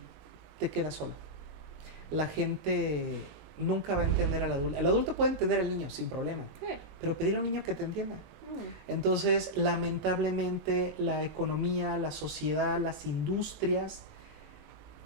te quedas solo. La gente nunca va a entender al adulto. El adulto puede entender al niño sin problema, pero pedir a un niño que te entienda. Entonces, lamentablemente, la economía, la sociedad, las industrias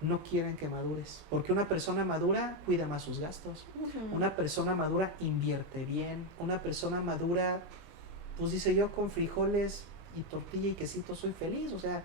no quieren que madures, porque una persona madura cuida más sus gastos, una persona madura invierte bien, una persona madura, pues dice yo con frijoles y tortilla y quesito soy feliz, o sea,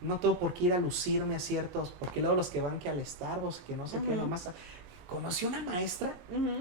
no tengo por qué ir a lucirme a ciertos, porque luego los que van que al Starbucks, que no sé qué, nomás. Conocí una maestra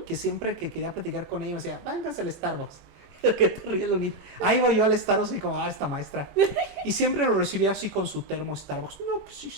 que siempre que quería platicar con ella decía, vángase al Starbucks. Que te ríes, Lunita. Ahí voy yo al Starbucks y como, esta maestra. Y siempre lo recibía así con su termo Starbucks. No, pues sí.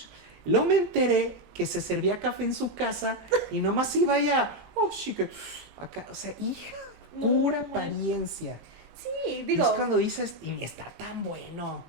Luego me enteré que se servía café en su casa y nomás iba allá, sí que acá, o sea, hija, pura apariencia. Sí, Es digo, cuando dices, y está tan bueno.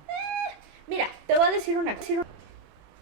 mira, te voy a decir una cosa.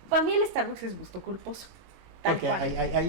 Para mí el Starbucks es gusto culposo. Tal Porque cual.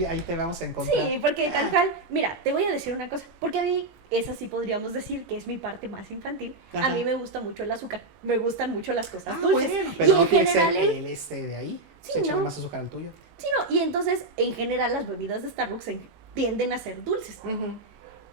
ahí te vamos a encontrar. Sí, porque tal cual, mira, te voy a decir una cosa, porque a mí, esa sí podríamos decir que es mi parte más infantil. Ajá. A mí me gusta mucho el azúcar, me gustan mucho las cosas Ah, dulces. bueno, Y pero no en tiene que ser general, el de ahí. Sí, Se echa no. más azúcar al tuyo. sí, no, y entonces, en general, las bebidas de Starbucks tienden a ser dulces.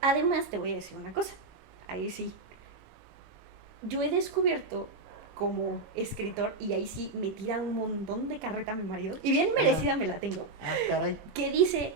Además, te voy a decir una cosa, ahí sí. Yo he descubierto como escritor, y ahí sí me tira un montón de carreta a mi marido, y bien merecida me la tengo, Ah, caray. que dice,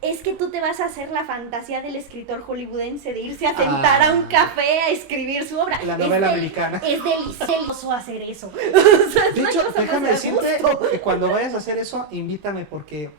es que tú te vas a hacer la fantasía del escritor hollywoodense de irse a sentar a un café a escribir su obra. La novela Es americana. Es delicioso hacer eso. O sea, es De una hecho, cosa déjame más de decirte gusto. que cuando vayas a hacer eso, invítame porque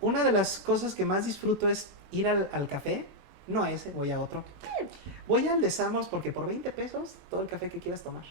una de las cosas que más disfruto es ir al café, no a ese, voy a otro. Voy al de Samos porque por 20 pesos todo el café que quieras tomar.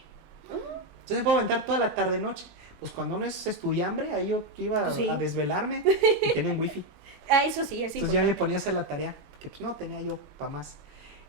Entonces puedo aventar toda la tarde noche. Pues cuando uno es estudiambre, ahí yo iba Sí. a desvelarme y tienen wifi. Ah, eso sí, es Entonces ya me ponía a hacer la tarea, que pues no tenía yo para más.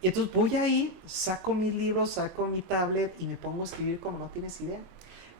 Y entonces voy ahí, saco mis libros, saco mi tablet y me pongo a escribir como no tienes idea.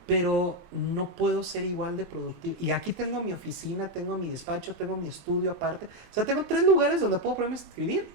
pero no puedo ser igual de productivo. Y aquí tengo mi oficina, tengo mi despacho, tengo mi estudio aparte. O sea, tengo 3 lugares donde puedo ponerme a escribir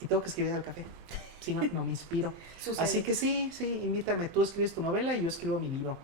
y tengo que escribir en el café. Si no, no me inspiro. Sucede. Así que sí, invítame. Tú escribes tu novela y yo escribo mi libro.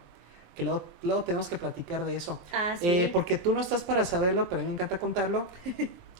Que luego tenemos que platicar de eso. Ah, sí. Porque tú no estás para saberlo, pero a mí me encanta contarlo.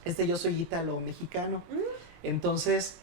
Yo soy ítalo-mexicano. Entonces,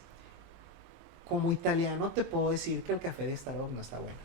como italiano te puedo decir que el café de Starbucks no está bueno.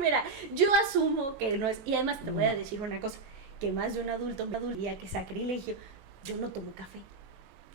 Mira, yo asumo que no es, y además te voy a decir una cosa, que más de un adulto diría que sacrilegio, yo no tomo café.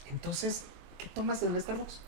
Entonces, ¿qué tomas en el Starbucks?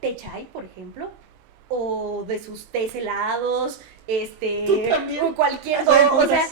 Té chai, por ejemplo, o de sus tés helados, ¿Tú también? o cualquier, Ay, o sea, jodas.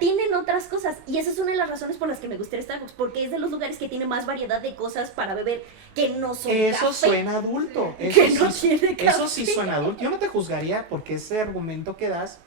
tienen otras cosas, y esa es una de las razones por las que me gusta el Starbucks, porque es de los lugares que tiene más variedad de cosas para beber, que no son Eso café, suena adulto. que no tiene café. Eso sí suena adulto. Yo no te juzgaría porque ese argumento que das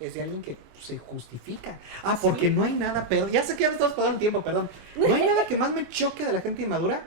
es de alguien que se justifica. Ah, porque no hay nada peor. Ya sé que ya me estás pasando el tiempo, perdón. No hay nada que más me choque de la gente inmadura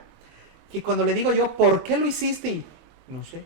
que cuando le digo yo, ¿por qué lo hiciste? Y, no sé.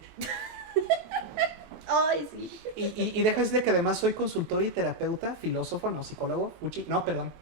Ay, sí. Y deja decirte que además soy consultor y terapeuta, filósofo, no psicólogo, fuchi. No, perdón.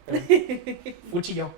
Fuchi yo.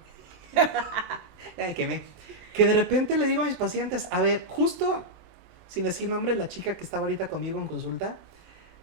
Ay, que de repente le digo a mis pacientes, a ver, justo, sin decir nombre, la chica que estaba ahorita conmigo en consulta,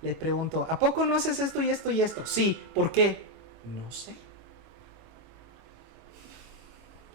le pregunto, ¿a poco no haces esto y esto y esto? Sí, ¿por qué? No sé.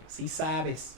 Sí sabes.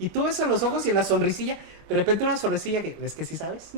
Y tú ves a los ojos y en la sonrisilla, de repente una sonrisilla que, ¿ves que sí sabes?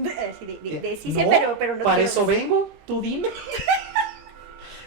Sí sé, No, pero no para quiero eso decir. vengo, tú dime.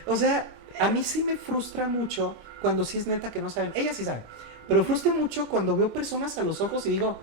O sea, a mí sí me frustra mucho cuando sí es neta que no saben. Ella sí sabe. Pero frustra mucho cuando veo personas a los ojos y digo,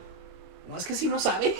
no, es que sí no sabe.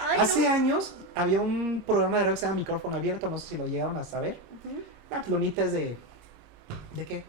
Ay, Hace no. años había un programa de radio que se llama Micrófono Abierto, no sé si lo llegaron a saber. Ujú. La plonita es de... ¿De qué?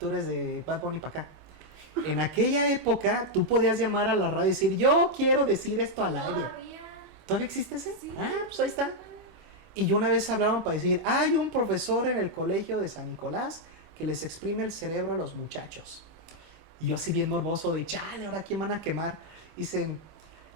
Tú eres de Bad Bunny para acá. En aquella época tú podías llamar a la radio y decir, yo quiero decir esto al aire. Todavía. ¿Todavía existe ese? Sí. Ah, pues ahí está. Y yo una vez hablaron para decir, hay un profesor en el colegio de San Nicolás que les exprime el cerebro a los muchachos. Y yo así bien morboso de, chale, ¿ahora quién van a quemar? Dicen,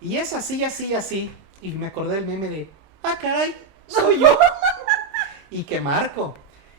y es así, así, así. Y me acordé del meme de, ah, caray, soy yo. Y que Marco.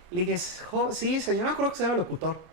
Le dije, sí, señor, no creo que sea el locutor.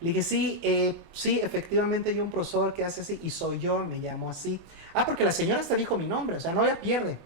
Le dije, sí, efectivamente hay un profesor que hace así y soy yo, me llamo así. Ah, porque la señora hasta dijo mi nombre, o sea, no la pierde.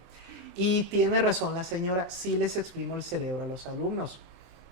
Y tiene razón la señora, sí les exprimo el cerebro a los alumnos,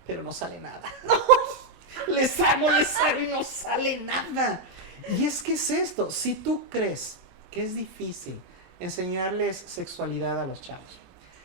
pero no sale nada. Les hago y no sale nada. Y es que es esto, si tú crees que es difícil enseñarles sexualidad a los chavos,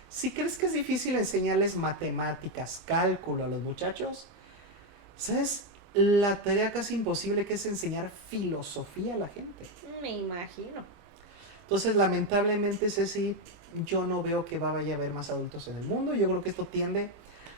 si crees que es difícil enseñarles matemáticas, cálculo a los muchachos, ¿sabes? La tarea casi imposible que es enseñar filosofía a la gente. Me imagino. Entonces, lamentablemente, Ceci, yo no veo que vaya a haber más adultos en el mundo. Yo creo que esto tiende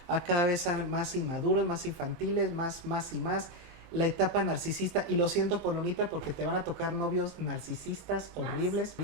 a cada vez ser más inmaduros, más infantiles, más y más. La etapa narcisista, y lo siento, Polonita, porque te van a tocar novios narcisistas horribles.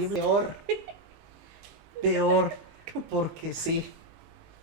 Peor, porque sí.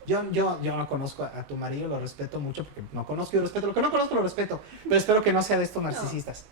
Yo no conozco a tu marido, lo respeto mucho, porque no conozco y respeto. Lo que no conozco lo respeto, pero espero que no sea de estos narcisistas.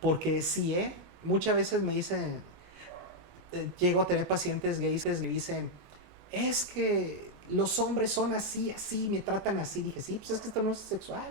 Porque sí, muchas veces me dicen, llego a tener pacientes gays que me dicen, es que los hombres son así, así, me tratan así. Dije, sí, pues es que esto no es sexual.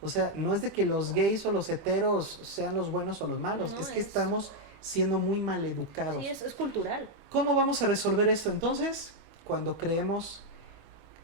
O sea, no es de que los gays o los heteros sean los buenos o los malos, No, es que estamos siendo muy mal educados. Sí, es cultural. ¿Cómo vamos a resolver esto entonces? Cuando creemos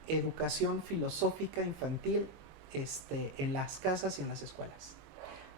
educación filosófica infantil en las casas y en las escuelas.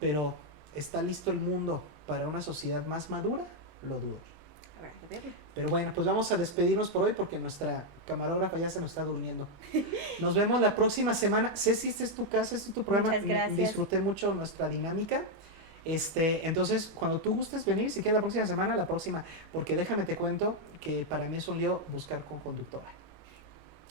Pero, ¿está listo el mundo para una sociedad más madura? Lo dudo. Habrá que verlo. Pero bueno, pues vamos a despedirnos por hoy porque nuestra camarógrafa ya se nos está durmiendo. Nos vemos la próxima semana. Ceci, este es tu casa, este es tu programa. Muchas gracias. Disfruté mucho nuestra dinámica. Entonces, cuando tú gustes venir, si quieres la próxima semana, la próxima. Porque déjame te cuento que para mí es un lío buscar con conductora.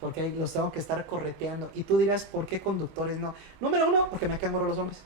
Porque ahí los tengo que estar correteando. Y tú dirás, ¿por qué conductores no? Número 1, porque me caen gordos los hombres.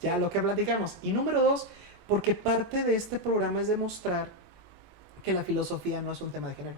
Ya lo que platicamos. Y número 2, porque parte de este programa es demostrar que la filosofía no es un tema de género.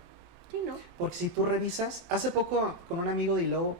Sí, ¿no? Porque si tú revisas, hace poco con un amigo de Lowe,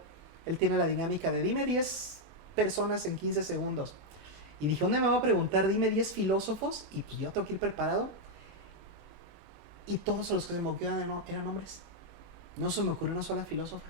él tiene la dinámica de dime 10 personas en 15 segundos. Y dije, ¿dónde me voy a preguntar? Dime 10 filósofos, y pues yo tengo que ir preparado. Y todos los que se me ocurrieron eran hombres. No se me ocurrió una sola filósofa.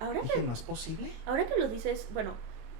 Ahora Dije, ¿no es posible? Ahora que lo dices, bueno,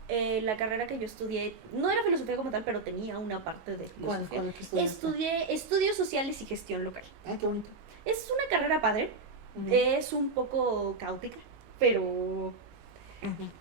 la carrera que yo estudié no era filosofía como tal, pero tenía una parte de ¿Cuál? filosofía. ¿Qué estudiaste? Estudié estudios sociales y gestión local. Ay, qué bonito. Es una carrera padre, Ujú. es un poco caótica, pero Ujú.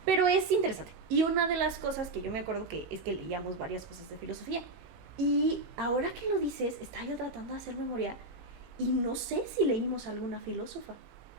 pero es interesante. Y una de las cosas que yo me acuerdo que es que leíamos varias cosas de filosofía. Y ahora que lo dices, estaba yo tratando de hacer memoria y no sé si leímos alguna filósofa.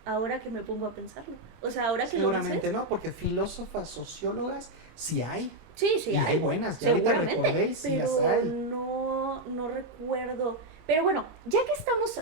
Ahora que me pongo a pensarlo. O sea, ahora que lo Seguramente dices. no, porque filósofas, sociólogas, sí hay. Sí, sí, Y hay buenas, ya ahorita seguramente, recordé y sí las pero hay. no recuerdo. Pero bueno, ya que estamos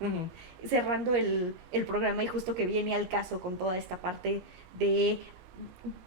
Ujú. cerrando el programa y justo que viene al caso con toda esta parte de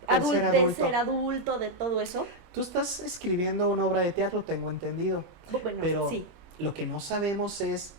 ser adulto, de todo eso. Tú estás escribiendo una obra de teatro, tengo entendido, Bueno, pero sí, lo que no sabemos es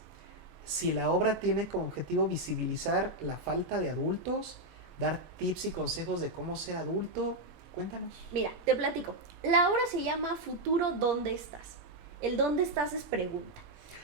si la obra tiene como objetivo visibilizar la falta de adultos, dar tips y consejos de cómo ser adulto. Cuéntanos. mira, te platico. La obra se llama Futuro, ¿dónde estás? El ¿dónde estás? Es pregunta.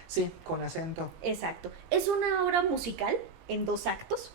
Sí, con acento. Exacto. Es una obra musical en 2 actos.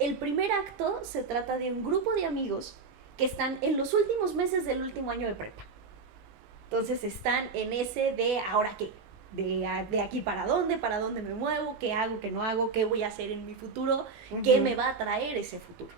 El primer acto se trata de un grupo de amigos que están en los últimos meses del último año de prepa. Entonces están en ese de ahora qué, de aquí para dónde me muevo, qué hago, qué no hago, qué voy a hacer en mi futuro, qué Ujú. me va a traer ese futuro.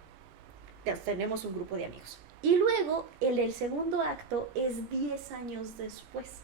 Entonces, tenemos un grupo de amigos. Y luego el segundo acto es 10 años después.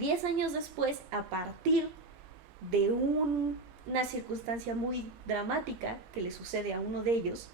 10 años después, a partir de una circunstancia muy dramática que le sucede a uno de ellos,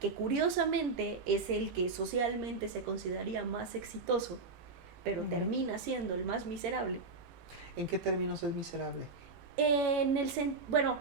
que curiosamente es el que socialmente se consideraría más exitoso, pero Ujú. termina siendo el más miserable. ¿En qué términos es miserable? Bueno,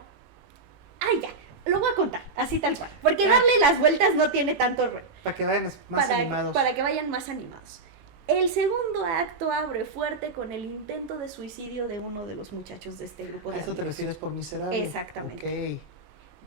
ay ya, lo voy a contar, así tal cual, porque Ya. darle las vueltas no tiene tanto rollo, Para que vayan más animados. para que vayan más animados. El segundo acto abre fuerte con el intento de suicidio de uno de los muchachos de este grupo ¿A de eso te amigos. refieres por miserable? Exactamente.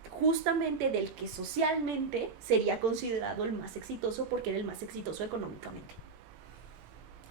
Ok. Justamente del que socialmente sería considerado el más exitoso porque era el más exitoso económicamente.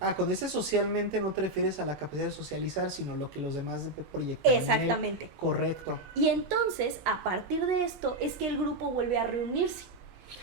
Ah, cuando dices socialmente no te refieres a la capacidad de socializar, sino lo que los demás proyectan. Exactamente. Correcto. Y entonces, a partir de esto, es que el grupo vuelve a reunirse.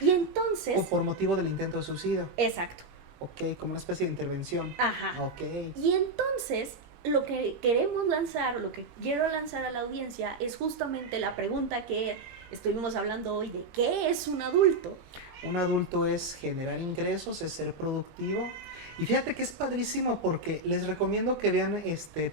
Y entonces... O por motivo del intento de suicidio. Exacto. Ok, como una especie de intervención. Ajá. Ok. Y entonces, lo que queremos lanzar, lo que quiero lanzar a la audiencia, es justamente la pregunta que estuvimos hablando hoy de ¿qué es un adulto? Un adulto es generar ingresos, es ser productivo. Y fíjate que es padrísimo porque les recomiendo que vean,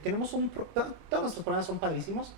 tenemos todos nuestros programas son padrísimos,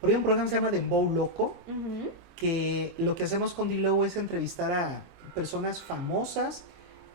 pero hay un programa que se llama Dembow Loco, Ujú. que lo que hacemos con D-Low es entrevistar a personas famosas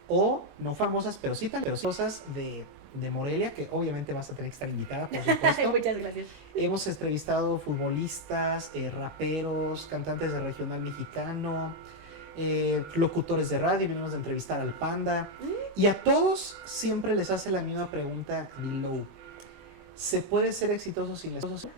o no famosas, pero sí tan famosas de Morelia, que obviamente vas a tener que estar invitada, por supuesto. Muchas gracias. Hemos entrevistado futbolistas, raperos, cantantes de regional mexicano, locutores de radio, venimos a entrevistar al Panda. Y a todos siempre les hace la misma pregunta, D-Low. ¿Se puede ser exitoso sin la escuela?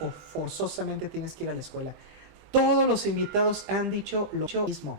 ¿O forzosamente tienes que ir a la escuela? Todos los invitados han dicho lo mismo.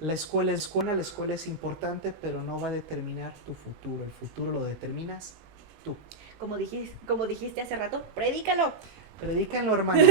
La escuela es importante, pero no va a determinar tu futuro. El futuro lo determinas tú. Como dijiste hace rato, predícalo. Predícanlo, hermanos.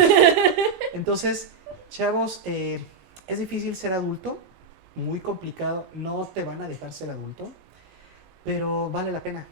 Entonces, chavos, es difícil ser adulto, muy complicado, no te van a dejar ser adulto, pero vale la pena.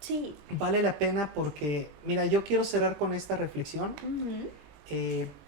Sí. Vale la pena porque, mira, yo quiero cerrar con esta reflexión. Ujú.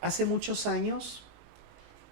Hace muchos años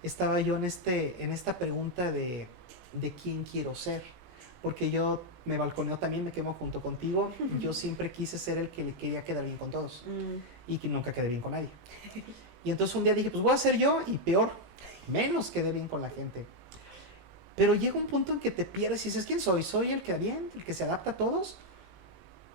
estaba yo en esta pregunta de quién quiero ser, porque yo me balconeo también, me quemo junto contigo. Yo siempre quise ser el que le quería quedar bien con todos y que nunca quedé bien con nadie. Y entonces un día dije, pues voy a ser yo y peor, menos quedé bien con la gente. Pero llega un punto en que te pierdes y dices, ¿quién soy? ¿Soy el que bien, el que se adapta a todos?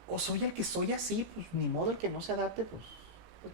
¿O soy el que soy así? Pues ni modo, el que no se adapte, pues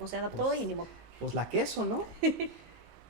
no se adaptó pues, y ni modo. Pues la queso, ¿no?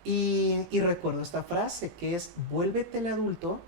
Y recuerdo esta frase que es, vuélvete el adulto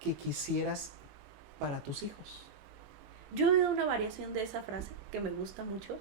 que quisieras para tus hijos. Yo he oído una variación de esa frase que me gusta mucho.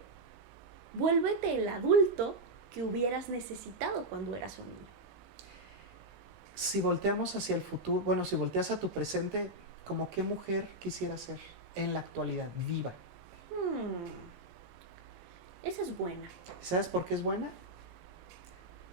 Vuélvete el adulto que hubieras necesitado cuando eras un niño. Si volteamos hacia el futuro, bueno, si volteas a tu presente, ¿como qué mujer quisieras ser en la actualidad, viva? Esa es buena. ¿Sabes por qué es buena?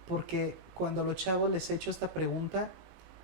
Porque cuando a los chavos les he hecho esta pregunta,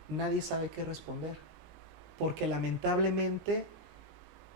nadie sabe qué responder. Porque lamentablemente,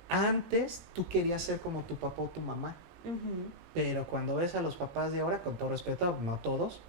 antes tú querías ser como tu papá o tu mamá. Ujú. Pero cuando ves a los papás de ahora, con todo respeto, no todos,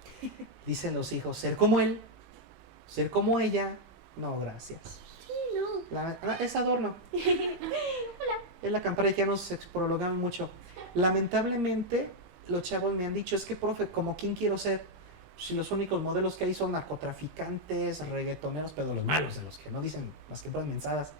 dicen los hijos, ser como él, ser como ella, no, gracias. Sí, no. Es adorno. Es la campana y ya nos prolongamos mucho. Lamentablemente, los chavos me han dicho, es que, profe, ¿como quién quiero ser? Si los únicos modelos que hay son narcotraficantes, reggaetoneros, pero los malos, de los que no dicen las que puedan mensadas.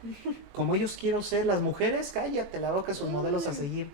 Como ellos quiero ser, las mujeres, cállate la boca, sus modelos a seguir.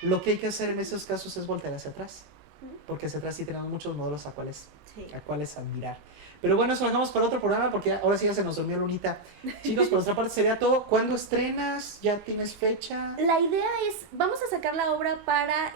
Lo que hay que hacer en esos casos es voltear hacia atrás, porque hacia atrás sí tenemos muchos modelos a cuales admirar. Pero bueno, eso lo dejamos para otro programa, porque ahora sí ya se nos durmió Lunita. Chicos, por nuestra parte sería todo. ¿Cuándo estrenas? ¿Ya tienes fecha? La idea es, vamos a sacar la obra para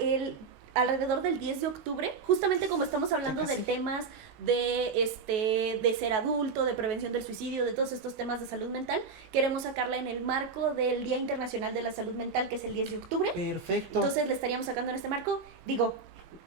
alrededor del 10 de octubre, justamente como estamos hablando de casi. temas de ser adulto, de prevención del suicidio, de todos estos temas de salud mental. Queremos sacarla en el marco del Día Internacional de la Salud Mental, que es el 10 de octubre. Perfecto. Entonces le estaríamos sacando en este marco. Digo,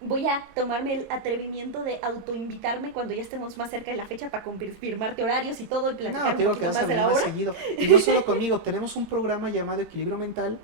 voy a tomarme el atrevimiento de autoinvitarme cuando ya estemos más cerca de la fecha para confirmarte horarios y todo y platicar No, te digo un que poquito vas a más de venir la más obra. seguido. Y no solo conmigo, tenemos un programa llamado Equilibrio Mental,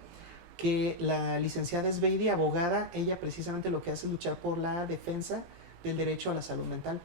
que la licenciada Sveidi, abogada, ella precisamente lo que hace es luchar por la defensa del derecho a la salud mental.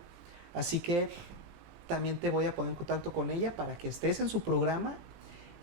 Así que también te voy a poner en contacto con ella para que estés en su programa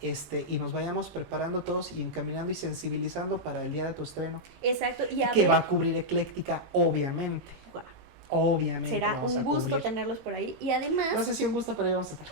y nos vayamos preparando todos y encaminando y sensibilizando para el día de tu estreno. Exacto. Y Que va a cubrir Ecléctica, obviamente. Guau. Obviamente. Será vamos a un gusto cubrir. tenerlos por ahí. Y además... No sé si un gusto, pero ya vamos a estar.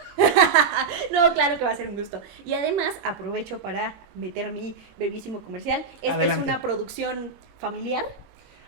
No, claro que va a ser un gusto. Y además aprovecho para meter mi brevísimo comercial. Esta Adelante. es una producción familiar.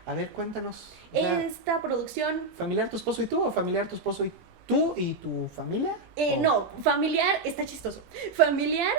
A ver, cuéntanos. O sea, Esta producción, ¿familiar tu esposo y tú o familiar tu esposo y tú y tu familia? ¿O? no, familiar, está chistoso. Familiar,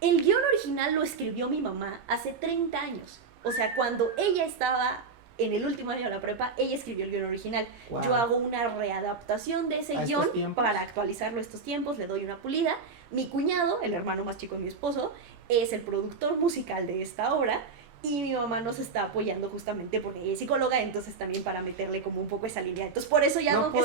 el guión original lo escribió mi mamá hace 30 años. O sea, cuando ella estaba en el último año de la prepa, ella escribió el guión original. Wow. Yo hago una readaptación de ese A estos guión tiempos. para actualizarlo a estos tiempos, le doy una pulida. Mi cuñado, el hermano más chico de mi esposo, es el productor musical de esta obra y mi mamá nos está apoyando justamente porque ella es psicóloga, entonces también para meterle como un poco esa línea. Entonces por eso ya No hago que es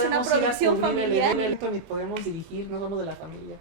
una podemos ir a producción cubrir familiar. el evento ni podemos dirigir, no somos de la familia.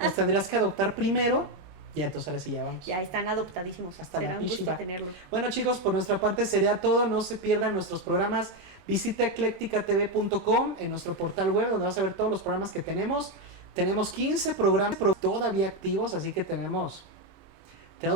Nos tendrías que adoptar primero y entonces ahora sí ya vamos. Ya están adoptadísimos, Hasta será la un gusto pishiva. tenerlos. Bueno, chicos, por nuestra parte sería todo. No se pierdan nuestros programas. Visita eclecticatv.com, en nuestro portal web, donde vas a ver todos los programas que tenemos. Tenemos 15 programas todavía activos, así que tenemos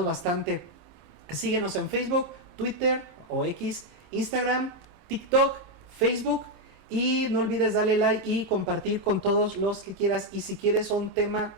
bastante. Síguenos en Facebook, Twitter o X, Instagram, TikTok, Facebook. Y no olvides darle like y compartir con todos los que quieras. Y si quieres un tema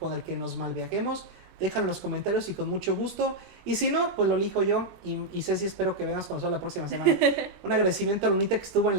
con el que nos malviajemos, déjalo en los comentarios y con mucho gusto. Y si no, pues lo elijo yo. Y Ceci, espero que vengas con nosotros la próxima semana. Un agradecimiento a Lunita que estuvo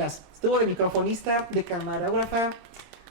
de microfonista, de camarógrafa,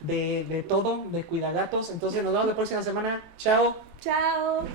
de todo, de cuidagatos. Entonces nos vemos la próxima semana. Chao. Chao.